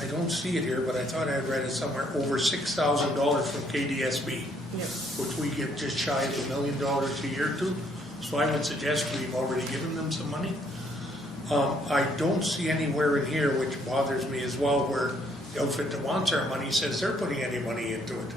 I don't see it here, but I thought I had read it somewhere, over $6,000 from KDSB, Yeah. which we give just shy of $1 million a year to. So I would suggest we've already given them some money. I don't see anywhere in here, which bothers me as well, where the outfit that wants our money says they're putting any money into it.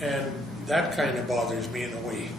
And that kind of bothers me in a way.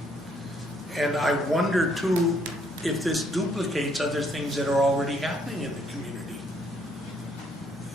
And I wonder too, if this duplicates other things that are already happening in the community.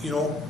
You know,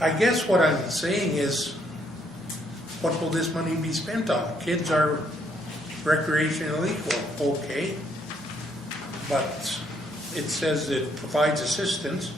I guess what I'm saying is, what will this money be spent on? Kids are recreationally equal, okay. But it says it provides assistance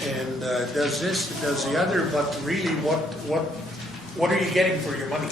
and does this, does the other, but really what are you getting for your money?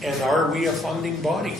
And are we a funding body?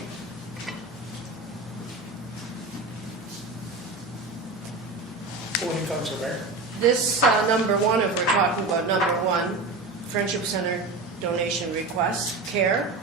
Go ahead, Councilor Mayor. This number one, if we're talking about number one, Friendship Center donation requests, CARE.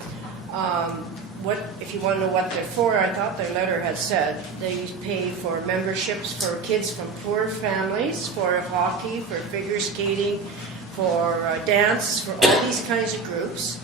If you want to know what they're for, I thought their letter had said they pay for memberships for kids from poor families, for hockey, for figure skating, for dance, for all these kinds of groups.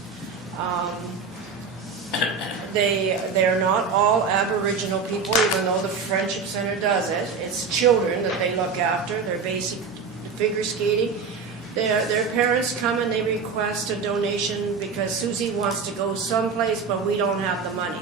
They're not all Aboriginal people, even though the Friendship Center does it. It's children that they look after. They're basic figure skating. Their parents come and they request a donation because Susie wants to go someplace, but we don't have the money.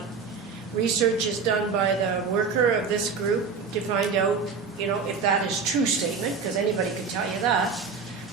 Research is done by the worker of this group to find out, if that is true statement, because anybody can tell you that.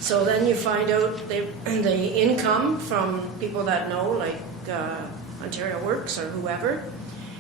So then you find out the income from people that know, like Ontario Works or whoever.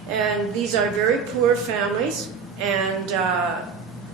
And these are very poor families, and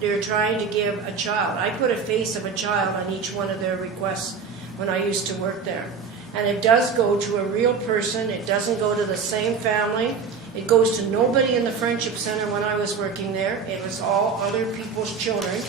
they're trying to give a child. I put a face of a child on each one of their requests when I used to work there. And it does go to a real person. It doesn't go to the same family. It goes to nobody in the Friendship Center when I was working there. It was all other people's children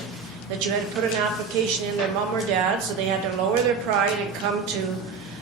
that you had to put an application in, their mom or dad, so they had to lower their pride and come to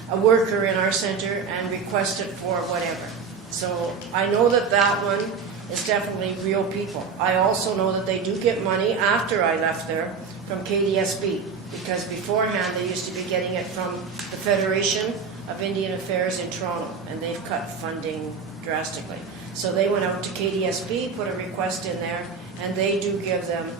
a worker in our center and request it for whatever. So I know that one is definitely real people. I also know that they do get money after I left there from KDSB, because beforehand they used to be getting it from the Federation of Indian Affairs in Toronto, and they've cut funding drastically. So they went out to KDSB, put a request in there, and they do give them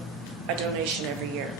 a donation every year.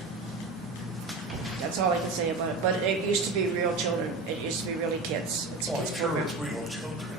That's all I can say about it. But it used to be real children. It used to be really kids. It's a Well, kids I'm sure program. it's real children.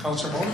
Councilor Mona?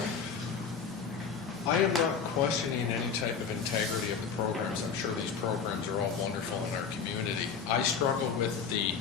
I am not questioning any type of integrity of the programs. I'm sure these programs are all wonderful in our community. I struggle with the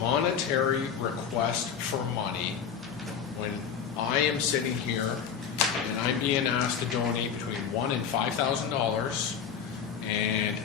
monetary request for money when I am sitting here and I'm being asked to donate between $1,000 and $5,000, and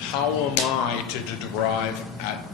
how am I to derive at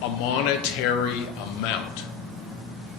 a monetary amount?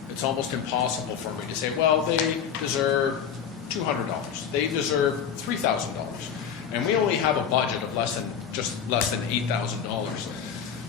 It's almost impossible for me to say, well, they deserve $200, they deserve $3,000, and we only have a budget of less than $8,000.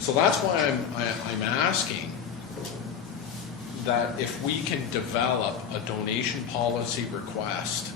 So that's why I'm asking that if we can develop a donation policy request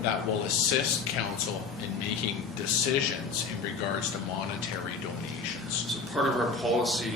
that will assist council in making decisions in regards to monetary donations. So part of our policy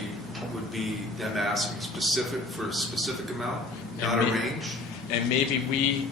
would be them asking for a specific amount, not a range. And maybe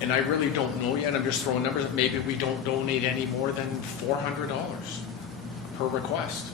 and I really don't know yet, I'm just throwing numbers, maybe we don't donate any more than $400 per request.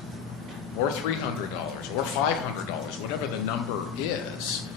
or $300 or $500, whatever the number is.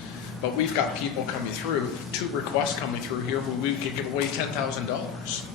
But we've got people coming through, 2 requests coming through here where we could give away $10,000.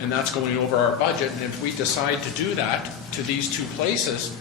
And that's going over our budget, and if we decide to do that to these 2 places,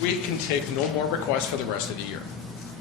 we can take no more requests for the rest of the year.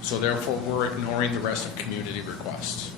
So therefore, we're ignoring the rest of community requests.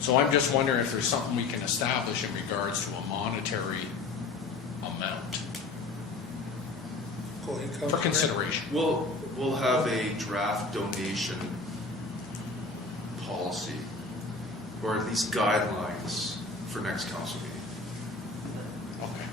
So I'm just wondering if there's something we can establish in regards to a monetary amount Go ahead, for Councillor. consideration. We'll have a draft donation policy, or at least guidelines for next council meeting. Okay.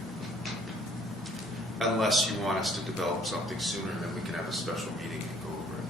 Unless you want us to develop something sooner, then we can have a special meeting and go over it.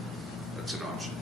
That's an option.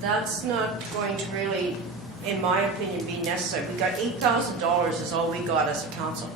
That's not going to really, in my opinion, be necessary. We got $8,000 is all we got as a council.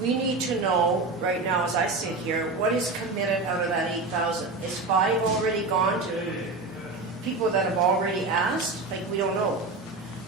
We need to know right now, as I sit here, what is committed out of that 8,000. Is 5 already gone to people that have already asked? Like, we don't know.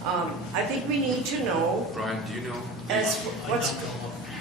I think we need to know Brian, do you know? as what's,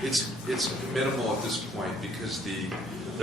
It's minimal at this point because the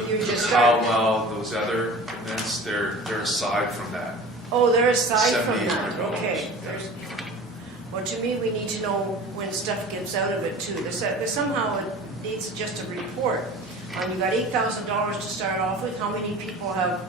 You just powwow, those other events, they're aside from that. oh, they're aside from that, $7,800, okay. yes. Well, to me, we need to know when stuff gets out of it too. There's somehow it needs just a report. You got $8,000 to start off with. How many people have,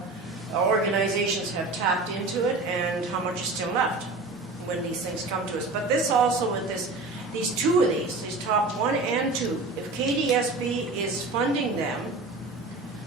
organizations have tapped into it, and how much is still left when these things come to us? But this also with these 2 of these top 1 and 2. If KDSB is funding them,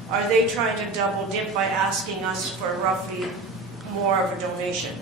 are they trying to double dip by asking us for roughly more of a donation?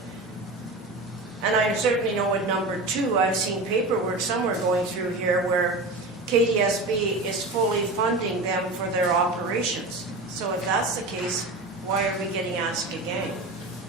And I certainly know with number 2, I've seen paperwork somewhere going through here where KDSB is fully funding them for their operations. So if that's the case, why are we getting asked again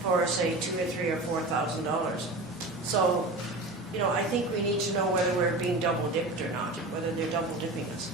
for, say, $2,000 or $3,000 or $4,000? So, I think we need to know whether we're being double dipped or not, whether they're double dipping us.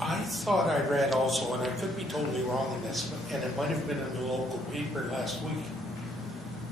I thought I read also, and I could be totally wrong in this, and it might have been in the local paper last week,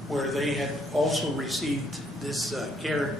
where they had also received this care,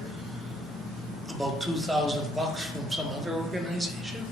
about $2,000 from some other organization.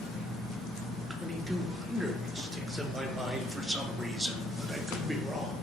2,200 sticks in my mind for some reason, but I could be wrong.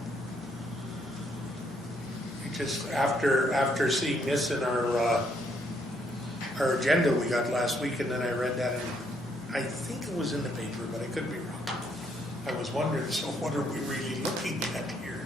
Just after seeing this in our agenda we got last week, and then I read that in, I think it was in the paper, but I could be wrong. I was wondering, so what are we really looking at here?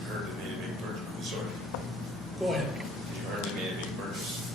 You heard they made a big purchase, sorry, Go ahead. you heard they made a big purchase.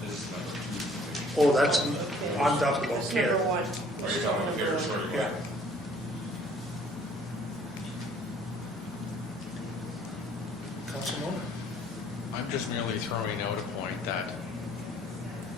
This is number 2. Oh, that's, I'm talking about That's care. number 1. Are you talking about here, sorry? Yeah. Councilwoman? I'm just merely throwing out a point that,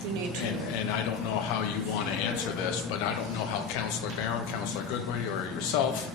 You need to. and I don't know how you want to answer this, but I don't know how Councillor Barron, Councillor Goodwin, or yourself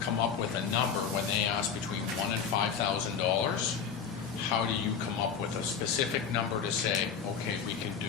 come up with a number when they ask between $1,000 and $5,000. How do you come up with a specific number to say, okay, we can do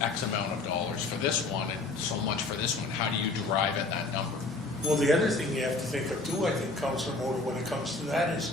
X amount of dollars for this one and so much for this one? How do you derive at that number? Well, the other thing you have to think of too, I think, Councilor Motor, when it comes to that is,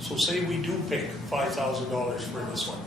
so say we do pick $5,000 for this one.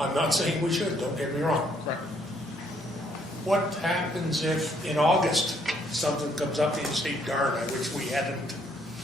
I'm not saying we should, don't get me wrong. Right. What happens if in August something comes up and you say, darn, I wish we hadn't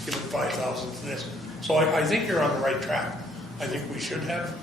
given $5,000 to this? So I think you're on the right track. I think we should have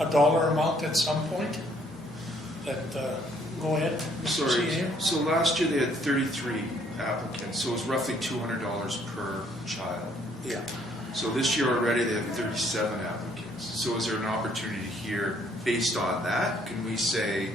a dollar amount at some point. That, go ahead. Mr. Sorry, CAO. so last year they had 33 applicants, so it was roughly $200 per child. Yeah. So this year already they have 37 applicants. So is there an opportunity here based on that? Can we say,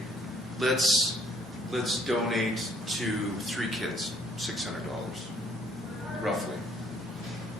let's donate to 3 kids, $600, roughly,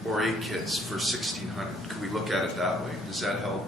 or 8 kids for $1,600? Could we look at it that way? Does that help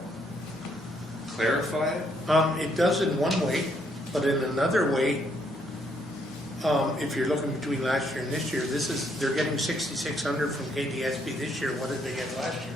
clarify it? It does in one way, but in another way, if you're looking between last year and this year, they're getting $6,600 from KDSB this year. What did they get last year?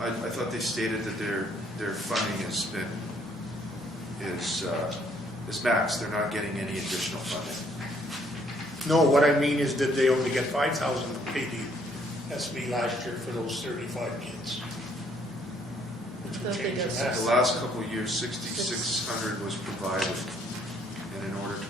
I thought they stated that their funding is maxed. They're not getting any additional funding. No, what I mean is, did they only get 5,000 KDSB last year for those 35 kids? Which would Don't think change the that's- The math. last couple of years, 6,600 was provided, and in order to,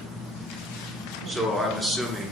so I'm assuming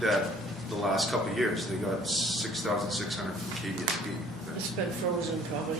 that the last couple of years, they got 6,600 from KDSB. It's been frozen probably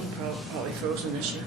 frozen this year.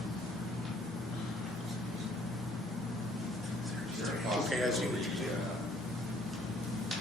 Okay, I see what you're saying.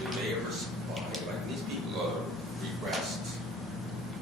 We may ever supply, like these people request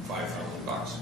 $5,000.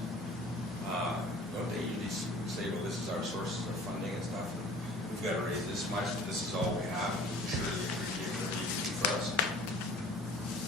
Don't they usually say, well, this is our sources of funding and stuff, and we've got to raise this much, and this is all we have, and we surely appreciate what you do for us.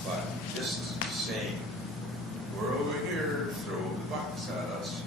But just saying, we're over here, throw the bucks at us,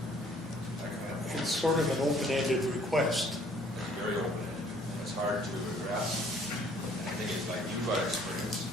that kind of thing. It's sort of an open-ended request. It's very open-ended, and it's hard to grasp. And I think it's like you've got experience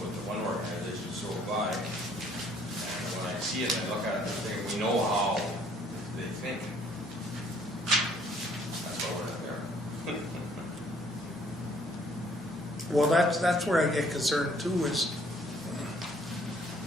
with the one organization, so have I. And when I see it, I look at it and think, we know how they think. That's why we're not there. Well, that's where I get concerned too, is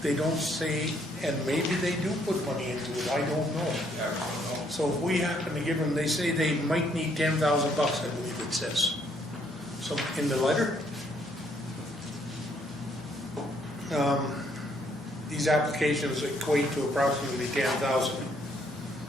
they don't say, and maybe they do put money into it, I don't know. Yeah, we don't know. So if we happen to give them, they say they might need $10,000, I believe it says. So in the letter, these applications equate to approximately 10,000.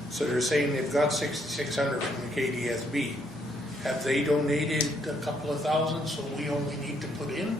So they're saying they've got 6,600 from the KDSB. Have they donated a couple of thousand, so we only need to put in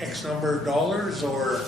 X number of dollars, or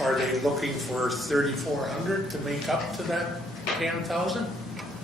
are they looking for 3,400 to make up to that 10,000?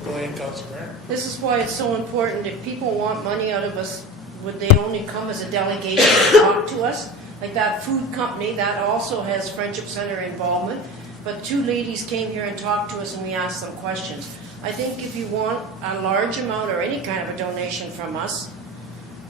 Go ahead, Councilor Mayor. This is why it's so important, if people want money out of us, would they only come as a delegation to talk to us? Like that food company, that also has Friendship Center involvement, but two ladies came here and talked to us and we asked them questions. I think if you want a large amount or any kind of a donation from us,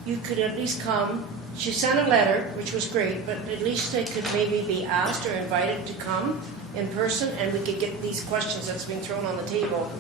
you could at least come. She sent a letter, which was great, but at least they could maybe be asked or invited to come in person, and we could get these questions that's been thrown on the table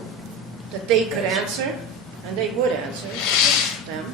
that they could answer, and they would answer them.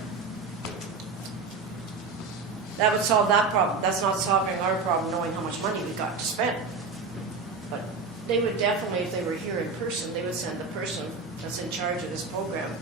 That would solve that problem. That's not solving our problem, knowing how much money we got to spend. But they would definitely, if they were here in person, they would send the person that's in charge of this program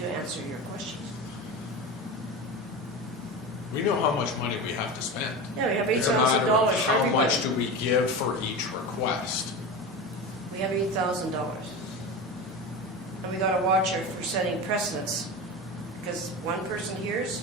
to answer your questions. We know how much money we have to spend. Yeah, we have It's a matter $8,000 of for how everybody. much do we give for each request? We have $8,000. And we gotta watch her for setting precedents, because one person hears,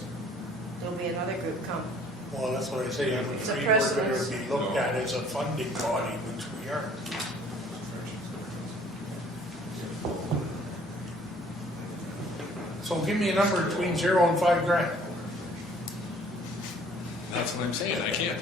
there'll be another group come. Well, that's what I say, I'm It's a afraid we're going precedence. to be looked at as a funding body, which we aren't. So give me a number between 0 and $5,000. That's what I'm saying, I can't.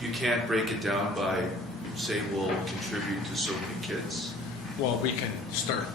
You can't break it down by, say, we'll contribute to so many kids. Well, we can start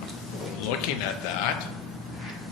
looking at that,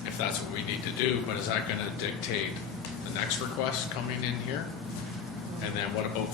if that's what we need to do, but is that gonna dictate the next request coming in here? And then what about,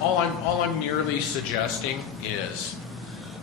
all I'm merely suggesting is,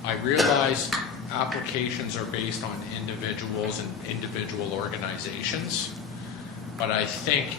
I realize applications are based on individuals and individual organizations, but I think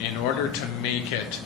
in order to make it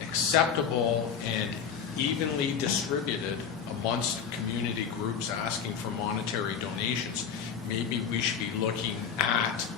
acceptable and evenly distributed amongst community groups asking for monetary donations, maybe we should be looking at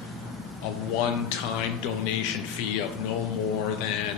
a one-time donation fee of no more than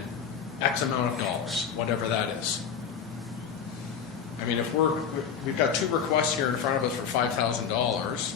X amount of dollars, whatever that is. I mean, if we've got two requests here in front of us for $5,000,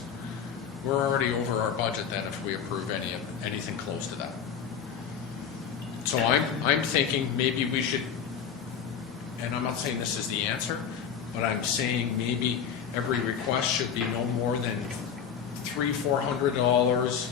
we're already over our budget then if we approve anything close to that. So I'm thinking maybe we should, and I'm not saying this is the answer, but I'm saying maybe every request should be no more than $300-400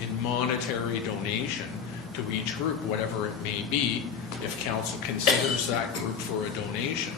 in monetary donation to each group, whatever it may be, if council considers that group for a donation.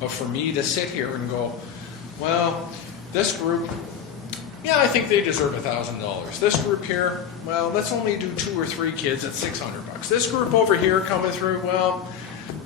But for me to sit here and go, well, this group, yeah, I think they deserve $1,000. This group here, well, let's only do 2 or 3 kids at $600. This group over here coming through, well,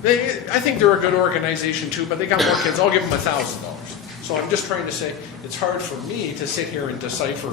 I think they're a good organization too, but they got more kids. I'll give them $1,000. So I'm just trying to say, it's hard for me to sit here and decipher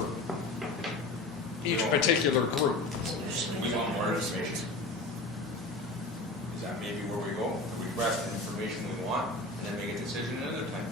each particular group. We want more information. Is that maybe where we go? Request the information we want and then make a decision another time?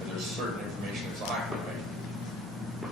But there's certain information that's lacking, right?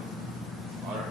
Honor?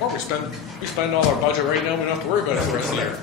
Or we spend all our budget right now, we don't have to worry about it the rest of the year.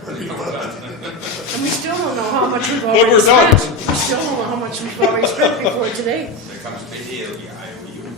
And we still don't know how much we've But already we're done. spent. We still don't know how much we've already spent before today. When it comes to pay, it'll be IOU.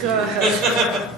Go ahead.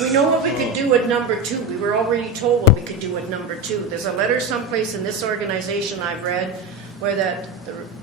We know what we could do at number 2. We were already told what we could do at number 2. There's a letter someplace in this organization I've read where that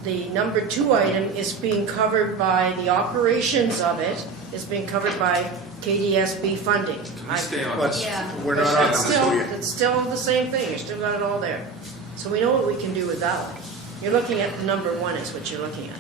the number 2 item is being covered by the operations of it, is being covered by KDSB funding. Can we stay on But this? Yeah. we're not on It's this still, yet. it's still the same thing, you still got it all there. So we know what we can do with that one. You're looking at the number 1 is what you're looking at.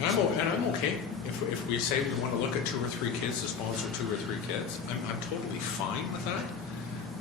And I'm okay if we say we want to look at 2 or 3 kids to sponsor 2 or 3 kids. I'm totally fine with that.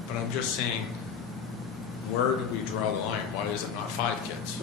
But I'm just saying, where do we draw the line? Why is it not 5 kids?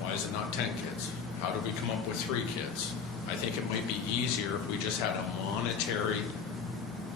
Why is it not 10 kids? How do we come up with 3 kids? I think it might be easier if we just had a monetary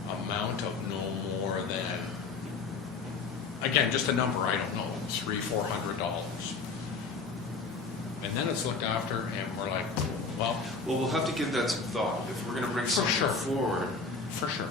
amount of no more than, again, just a number, I don't know, $300-400. And then it's looked after and we're like, well, Well, we'll have to give that some thought. If we're gonna bring For something sure. forward, for sure.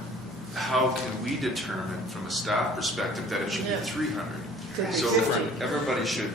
how can we determine from a staff perspective that it should be Yeah. 300? Could be So 50. everybody should,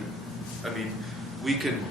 I mean, we can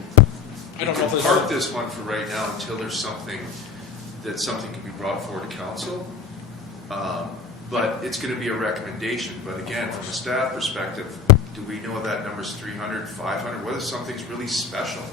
I don't know if there's park this one for right now until there's something can be brought forward to council. But it's gonna be a recommendation. But again, from a staff perspective, do we know that number's 300, 500? Whether something's really special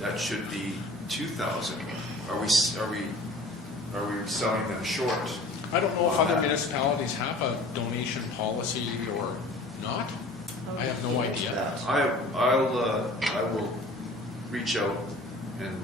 that should be 2,000? Are we selling them short? I don't know if other municipalities have a donation policy or not. I have no idea. I will reach out and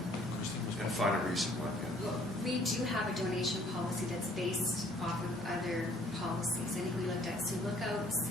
find a recent one. Well, we do have a donation policy that's based off of other policies. I think we looked at Sioux Lookouts,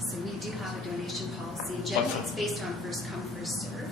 so we do have a donation policy. Generally, it's based on first come, first serve.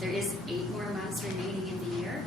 There is 8 more months remaining in the year.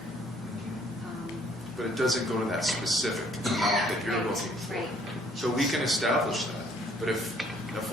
But it doesn't go to that specific amount that you're Right, looking for. right. So we can establish that. But if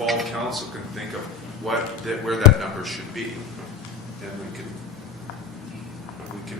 all council can think of where that number should be, then we can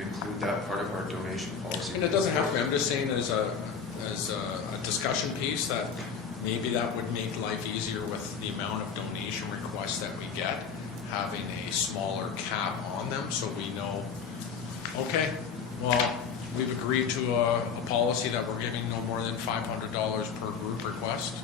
include that part of our donation policy. And it doesn't have to be, I'm just saying as a discussion piece that maybe that would make life easier with the amount of donation requests that we get, having a smaller cap on them so we know, okay, well, we've agreed to a policy that we're giving no more than $500 per group request.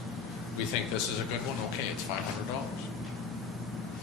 We think this is a good one, okay, it's $500.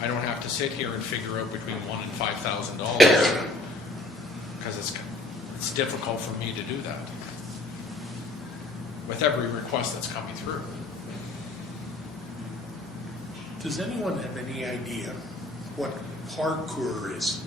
I don't have to sit here and figure out between $1,000 and $5,000 because it's difficult for me to do that with every request that's coming through. Does anyone have any idea what parkour is?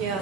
Yeah,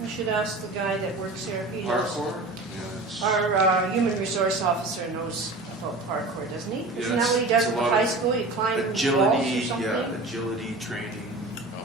we should ask the guy that works here. He knows. Parkour? Yeah, it's- Our human resource officer knows about parkour, doesn't he? Isn't that what he does it's in a lot high of school? You climb walls or agility, something? yeah, agility training. Oh.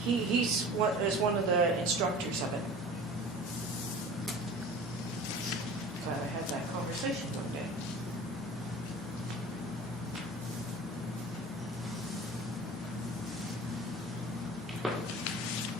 He's one of the instructors of it. Glad I had that conversation one day.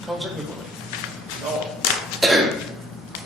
Councilor Goodwin. No.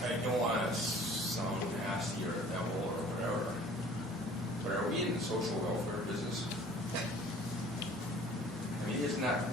I don't want to sound nasty or a devil or whatever, but are we in the social welfare business? I mean, isn't that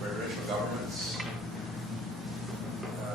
provincial government's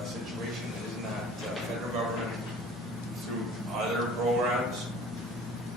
situation? Isn't that federal government through other programs?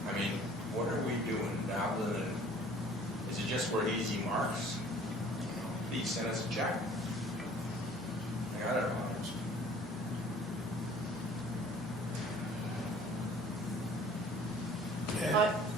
I mean, what are we doing, dabbling in? Is it just for easy marks? Please send us a check. I don't know.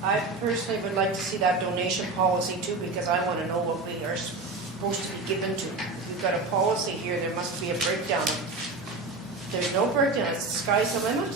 I personally would like to see that donation policy too, because I want to know what we are supposed to be given to. If we've got a policy here, there must be a breakdown. If there's no breakdown, it's the sky's the limit.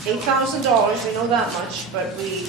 $8,000, we know that much, but we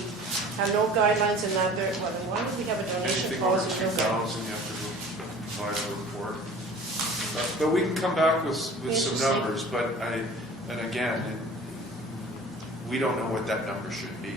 have no guidelines in that, there, well, then why don't we have a donation Anything over policy? 2,000, you have to provide a report. But we can come back with some Interesting. numbers, but and again, we don't know what that number should be.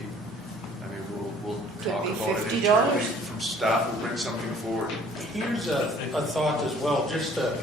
I mean, we'll Could talk be about it $50. internally from staff, we'll bring something forward. Here's a thought as well, just to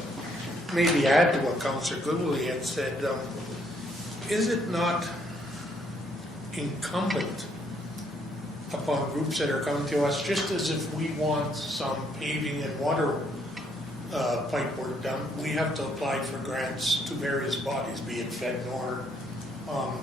maybe add to what Councillor Goodwillie had said. Is it not incumbent upon groups that are coming to us, just as if we want some paving and water pipe work done, we have to apply for grants to various bodies, be it FedNor.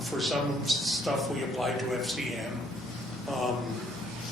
For some stuff, we apply to FCN.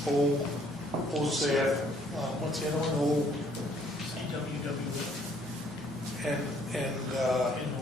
OCF, what's the other one? And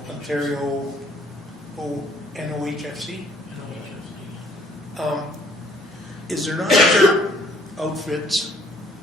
Ontario NOHFC. Is there not other outfits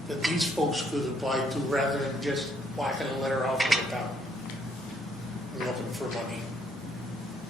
that these folks could apply to rather than just whacking a letter off to the town and looking for money?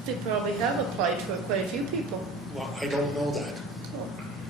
They probably have applied to it, quite a few people. Well, I don't know that.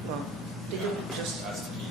Well, they do just, That's the key.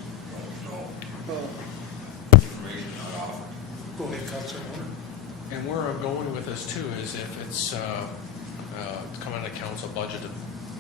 No Uh, information not offered. Go ahead, Councillor Moore. And where I'm going with this too is if it's coming to council budget of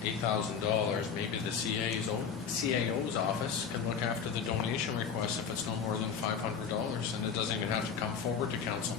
$8,000, maybe the CAO's office can look after the donation request if it's no more than $500, and it doesn't even have to come forward to council.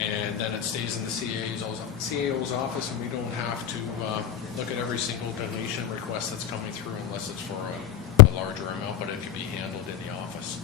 And then it stays in the CAO's office, and we don't have to look at every single donation request that's coming through unless it's for a larger amount, but it can be handled in the office.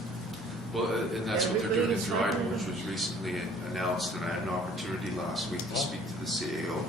Well, and that's what they're doing in Everybody's Dryden, happy. which was recently announced, and I had an opportunity last week to speak to the CAO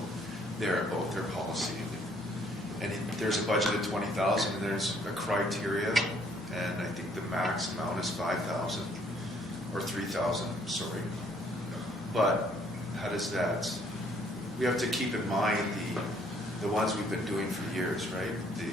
there about their policy. And there's a budget of 20,000, and there's a criteria, and I think the max amount is 5,000 or 3,000. Sorry, but how does that? We have to keep in mind the ones we've been doing for years, right? The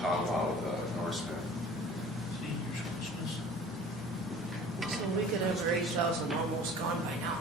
powwow, the Norseman. so we could have our 8,000 almost gone by now.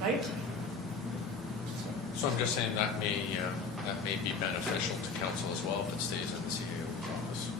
Right? So I'm just saying that may be beneficial to council as well if it stays in the CAO's office.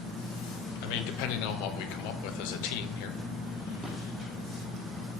I mean, depending on what we come up with as a team here.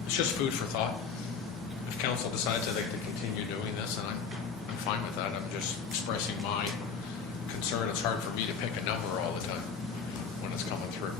It's just food for thought. If council decides that they can continue doing this, and I'm fine with that. I'm just expressing my concern. It's hard for me to pick a number all the time when it's coming through.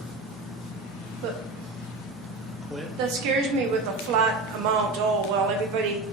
But that scares me with a flat amount. Oh, well, everybody,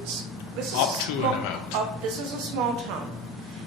this is. Up to an amount. This is a small town.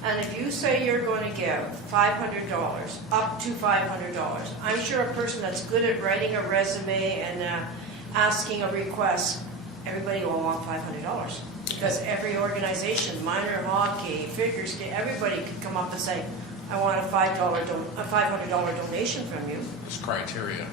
And if you say you're going to give $500, up to $500, I'm sure a person that's good at writing a resume and asking a request, everybody will want $500. Because every organization, minor hockey, figure skating, everybody could come up and say, I want a $500 donation from you. It's criteria.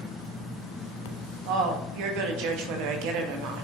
Oh, you're going to judge whether I get it or not.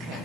Okay.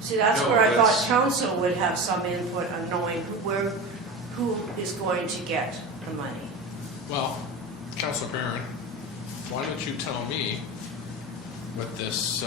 See, that's No, where I thought that's- council would have some input on knowing who is going to get the money. Well, Councilor Barron, why don't you tell me, with this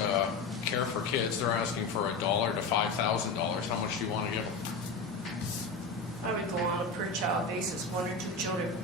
Care for Kids, they're asking for $1 to $5,000. How much do you want to give them? I would go on a per child basis, 1 or 2 children,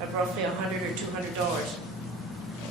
at roughly $100 or $200.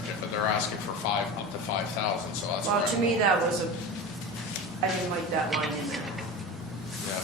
Okay, but they're asking for up to 5,000, so that's. Well, where to I'm- me, that was I didn't like that line in there. Yeah.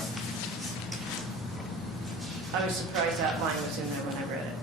I was surprised that line was in there when I read it.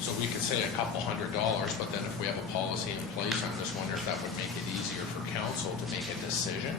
So we could say a couple $100, but then if we have a policy in place, I'm just wondering if that would make it easier for council to make a decision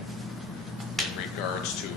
in regards to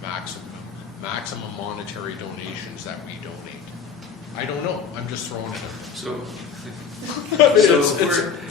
maximum monetary donations that we donate. I don't know. I'm just throwing it out. So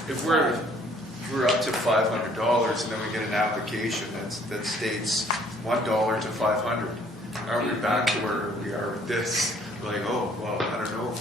if we're up to $500 and then we get an application that states $1 to $500, are we back to where we are with this? Like, oh, well, I don't know.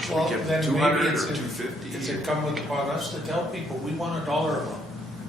Should Well, we give then 200 maybe or it's 250? It's incumbent upon us to tell people, we want $1 amount.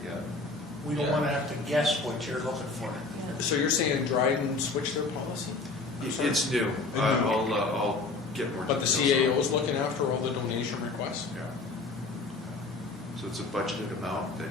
Yeah. We don't want to have to guess what you're looking for. So you're saying Dryden switched their policy? It's new. I'll get more But the details on it. CAO is looking after all the donation requests? Yeah. So it's a budgeted amount that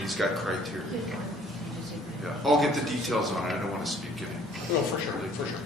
he's got criteria. Yeah, I'll get the details on it, I don't want to speak in it. Oh, for sure, for sure.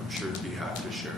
I'm sure they'd be happy to share it.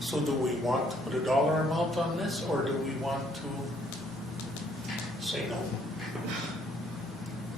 So do we want to put a dollar amount on this, or do we want to say no?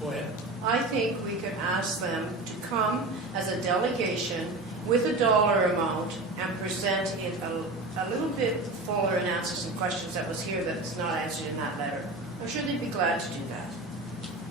Go ahead. I think we could ask them to come as a delegation with a dollar amount and present it a little bit fuller and answer some questions that was here that's not answered in that letter. I'm sure they'd be glad to do that.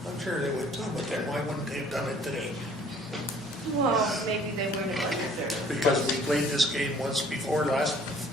I'm sure they would too, but then why wouldn't they have done it today? Well, maybe they weren't invited there. Because we played this game once before last month.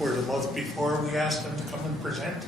Or the month before, we asked them to come and present.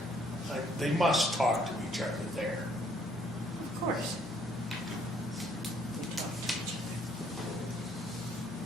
They must talk to each other there. Of course.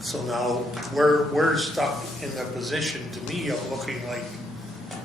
So now, we're stuck in the position, to me, of looking like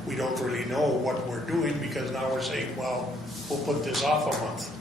we don't really know what we're doing, because now we're saying, well, we'll put this off a month.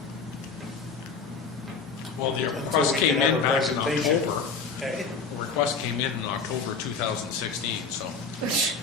Well, the Until request we came can have in a back in presentation. October. Okay? The request came in October 2016, so. It's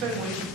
been waiting.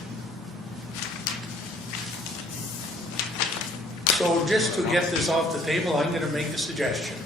So just to get this off the table, I'm gonna make a suggestion.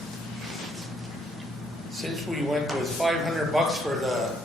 Since we went with $500 for the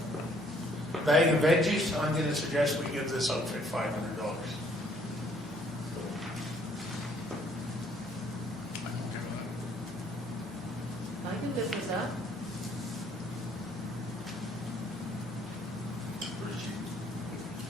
bag of veggies, I'm gonna suggest we give this outfit $500. I'm okay with that. I can live with that.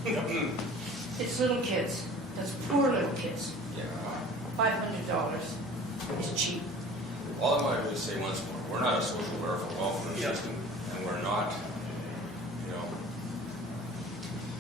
Pretty cheap. It's little kids. That's poor little kids. Yeah. $500 is cheap. All I want to do is say once more, we're not a social welfare Yeah. system, and we're not,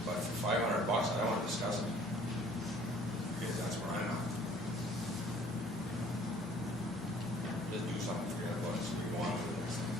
but for $500, I don't want to discuss it. Because that's where I'm at. Just do something, forget about it, so we go on to the next thing.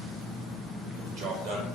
Job done.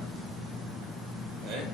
Hey?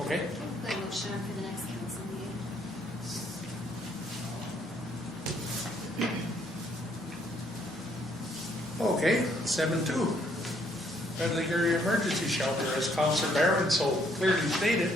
Okay? Put a motion on for the next council meeting. Okay, 7-2. Red Lake Area Emergency Shelter, as Councilor Barron so clearly stated,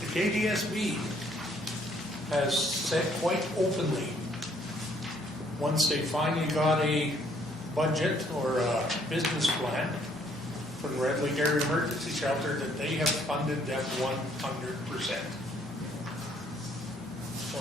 the KDSB has said quite openly, once they finally got a budget or a business plan for the Red Lake Area Emergency Shelter, that they have funded them 100%. So,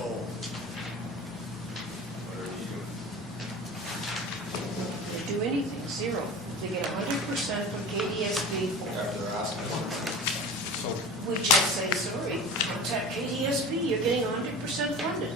What are you doing? They do anything, zero. They get 100% from KDSB. After they're asking us for money. So, We just say, sorry, contact KDSB, you're getting 100% funded.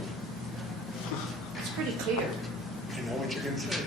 It's pretty clear. you know what you're gonna say.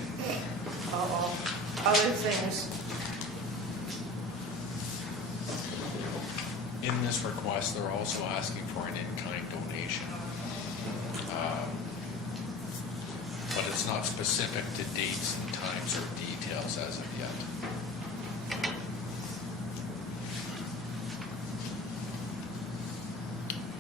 Other things, in this request, they're also asking for an in-kind donation. But it's not specific to dates and times or details as of yet.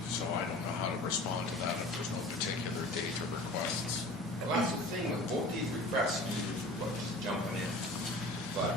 So I don't know how to respond to that if there's no particular date or requests. Well, that's the thing with both these requests, we're just jumping in. But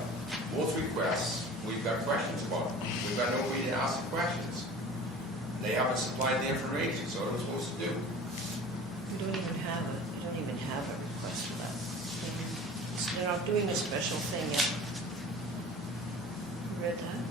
both requests, we've got questions about. We've got nobody to ask the questions. They haven't supplied the information, so what are we supposed to do? we don't even have a request for that. They're not doing a special thing yet. You read that?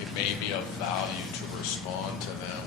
It may be of value to respond to them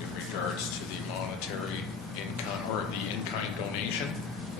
in regards to the monetary in-kind or the in-kind donation,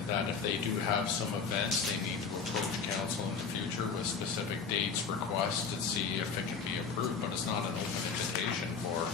that if they do have some events, they need to approach council in the future with specific dates, requests to see if it can be approved, but it's not an open invitation for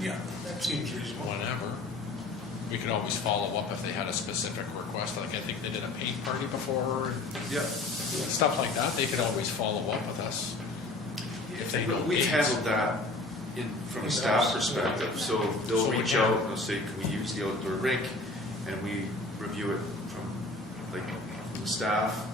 Yeah, that seems reasonable. whenever. We could always follow up if they had a specific request, like I think they did a paint party before, Yeah. stuff like that, they could always follow up with us. If they know We've dates. handled that from a staff perspective, so they'll So we reach can- out and they'll say, can we use the outdoor rink? And we review it from the staff,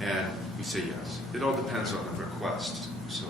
and we say yes. It all depends on the request, so,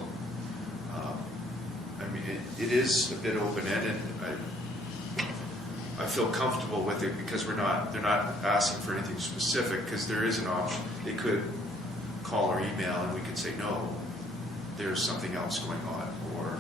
I mean, it is a bit open-ended. I feel comfortable with it because they're not asking for anything specific, because there is an option. They could call or email and we could say, no, there's something else going on, or,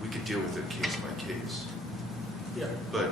we could deal with it case by case. Yeah. But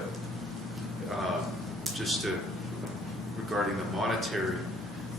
regarding the monetary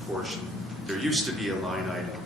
portion, there used to be a line item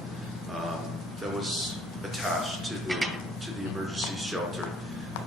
that was attached to the emergency shelter,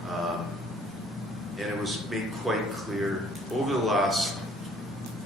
and it was made quite clear over the last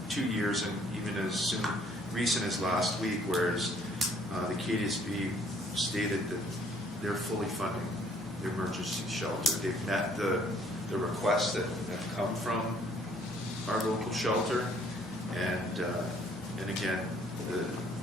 2 years, and even as recent as last week, whereas the KDSB stated that they're fully funding the emergency shelter. They've met the requests that have come from our local shelter, and again,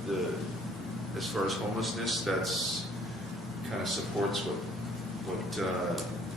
the as far as homelessness, that's kind of supports what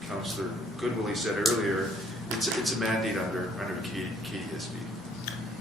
Councillor Goodwillie said earlier. It's a mandate under KDSB.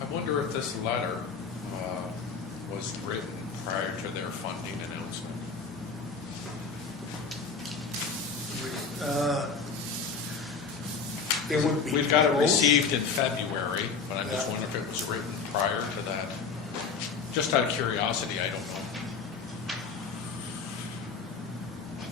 I wonder if this letter was written prior to their funding announcement. It would be. We've got it close. received in February, but I'm just wondering if it was written prior to that. Just out of curiosity, I don't know.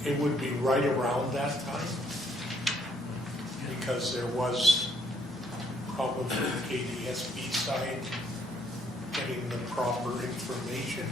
It would be right around that time, because there was probably from the KDSB side getting the proper information,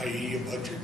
i.e. a budget.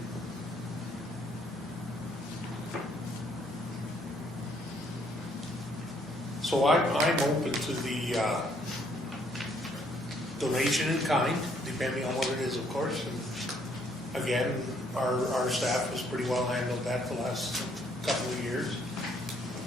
So I'm open to the donation in kind, depending on what it is, of course. And again, our staff has pretty well handled that the last couple of years.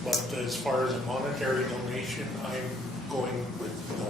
But as far as a monetary donation, I'm going with no.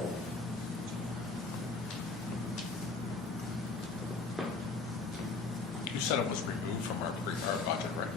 You said it was removed from our budget, right?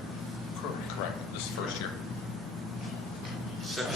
Correct. This is the first year. Second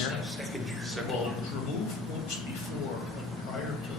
year? Second year. Well, it was removed once before, but prior to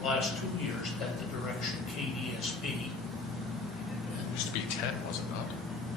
the last 2 years, at the direction KDSB. It used to be 10, was it not?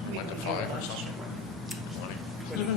It went to 5 or something? 20. Yeah,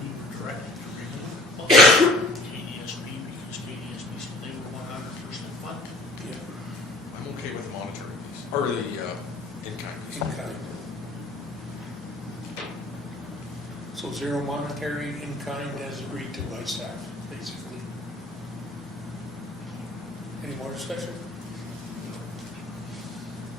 we were directed to remove KDSB because KDSB said they were 100% funded. Yeah. I'm okay with the monetary piece, or the in-kind piece. In kind. So zero monetary in kind as agreed to by staff, basically. Any more discussion?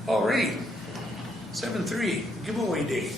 Alrighty. 7-3, giveaway day.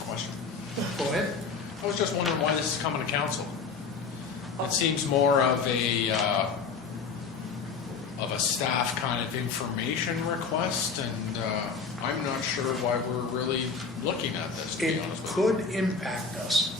Question. Go ahead. I was just wondering why this is coming to council. It seems more of a staff kind of information request, and I'm not sure why we're really looking at this, to be It honest with could impact us.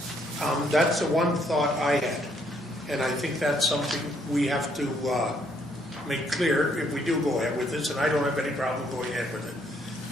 That's the one thought I had. And I think that's something we have to make clear if we do go ahead with this, and I don't have any problem going ahead with it,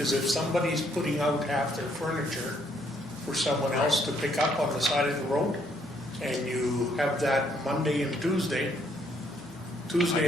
is if somebody's putting out half their furniture for someone else to pick up on the side of the road, and you have that Monday and Tuesday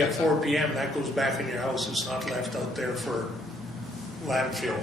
at 4 p.m., that goes back in your house. It's not left out there for landfill.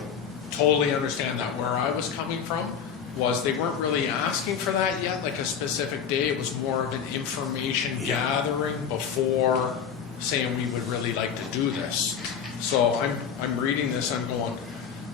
Totally understand that. Where I was coming from was they weren't really asking for that yet, like a specific day. It was more of an information gathering before saying we would really like to do this. So I'm reading this, I'm going,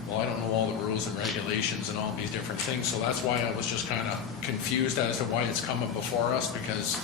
well, I don't know all the rules and regulations and all these different things, so that's why I was just kind of confused as to why it's coming before us, because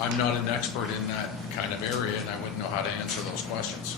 I'm not an expert in that kind of area and I wouldn't know how to answer those questions.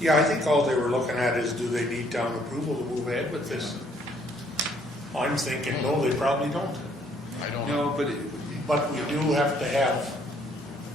Yeah, I think all they were looking at is, do they need town approval to move ahead with this? I'm thinking, no, they probably don't. I don't No, know. But we do have to have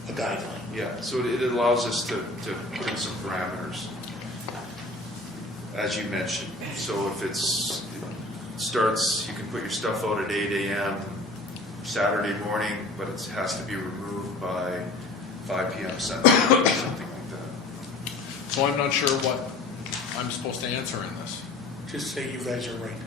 a guideline. Yeah, so it allows us to put in some parameters, as you mentioned. So if it starts, you can put your stuff out at 8 a.m. Saturday morning, but it has to be removed by 5 p.m. Sunday, or something like that. So I'm not sure what I'm supposed to answer in this. Just say you guys are right.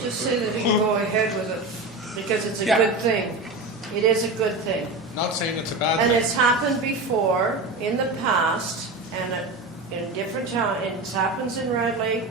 Just say that we can go ahead with it, because it's a Yeah. good thing. It is a good thing. Not saying it's a bad And thing. it's happened before in the past, and in different towns. It happens in Red Lake.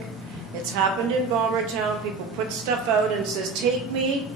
It's happened in Balmertown. People put stuff out and it says, "Take me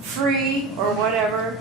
free," or whatever.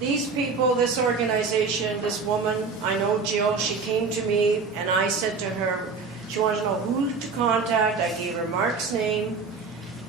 These people, this organization, this woman, I know Jill, she came to me and I said to her, she wanted to know who to contact. I gave her Mark's name.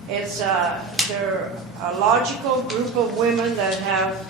They're a logical group of women that have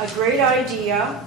a great idea,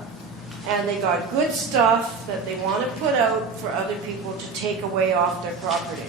and they got good stuff that they want to put out for other people to take away off their property.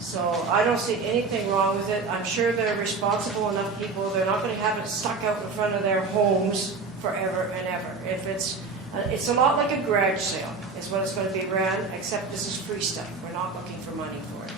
So I don't see anything wrong with it. I'm sure they're responsible enough people. They're not going to have it stuck out in front of their homes forever and ever. If it's a lot like a garage sale, is what it's going to be ran, except this is free stuff. We're not looking for money for it.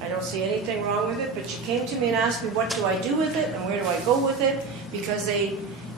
I don't see anything wrong with it, but she came to me and asked me, what do I do with it and where do I go with it? Because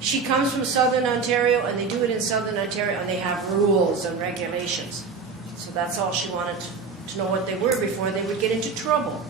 she comes from Southern Ontario, and they do it in Southern Ontario, and they have rules and regulations. So that's all she wanted to know what they were before they would get into trouble.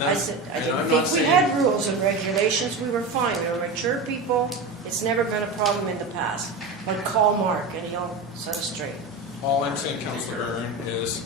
I said, I didn't think we had rules and regulations. We were fine. We were mature people. It's never been a problem in the past. But call Mark and he'll set us straight. All I'm saying, Councillor Barron, is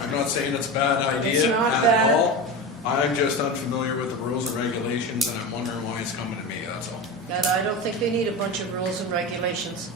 I'm not saying it's a bad idea It's not at bad. all. I'm just unfamiliar with the rules and regulations, and I'm wondering why it's coming to me, that's all. That I don't think they need a bunch of rules and regulations.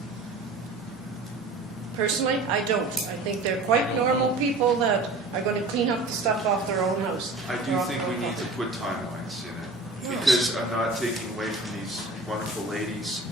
Personally, I don't. I think they're quite normal people that are going to clean up the stuff off their own house. I do think we need to put timelines in it, because I'm not taking away from these wonderful ladies,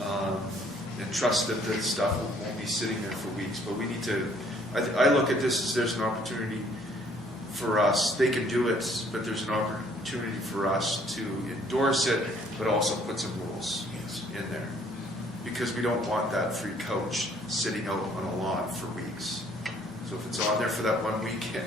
and trust that this stuff won't be sitting there for weeks, but we need to, I look at this as there's an opportunity for us. They can do it, but there's an opportunity for us to endorse it, but also put some rules in there. Because we don't want that free couch sitting out on a lawn for weeks. So if it's on there for that one weekend,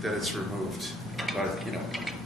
then it's removed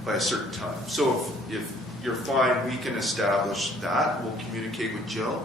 by a certain time. So if you're fine, we can establish that. We'll communicate with Jill.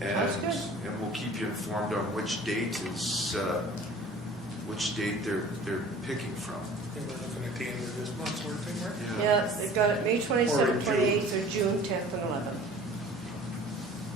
That's good. And we'll keep you informed on which date they're picking from. They were looking at the end of this month, weren't they, Mark? Yeah, they've got it May Or 27th, in June. 28th, or June 10th and 11th.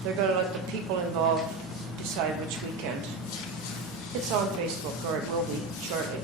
They're going to let the people involved decide which weekend. It's on Facebook, or it will be shortly.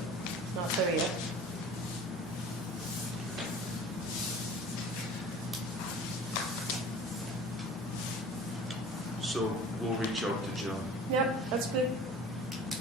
Not there yet. So we'll reach out to Jill. Yep, that's good.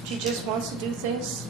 She just wants to do things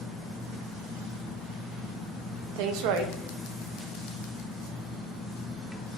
right.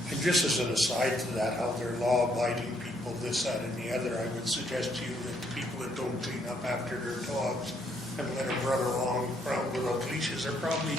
And just as an aside to that, how they're law-abiding people, this, that, and the other, I would suggest to you that the people that don't clean up after their dogs and let them run around without leashes are probably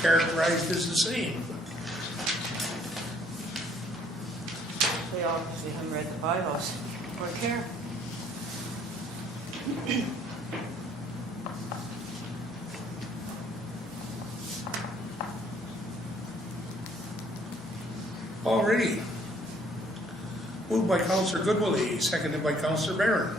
characterized as the same. They obviously haven't read the bylaws or care. Alrighty. Moved by Councillor Goodwillie, seconded by Councillor Barron.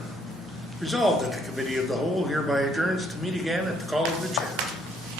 Resolved that the Committee of the Whole hereby adjourns to meet again at the call of the Chair.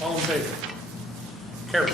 All in favor? Carried.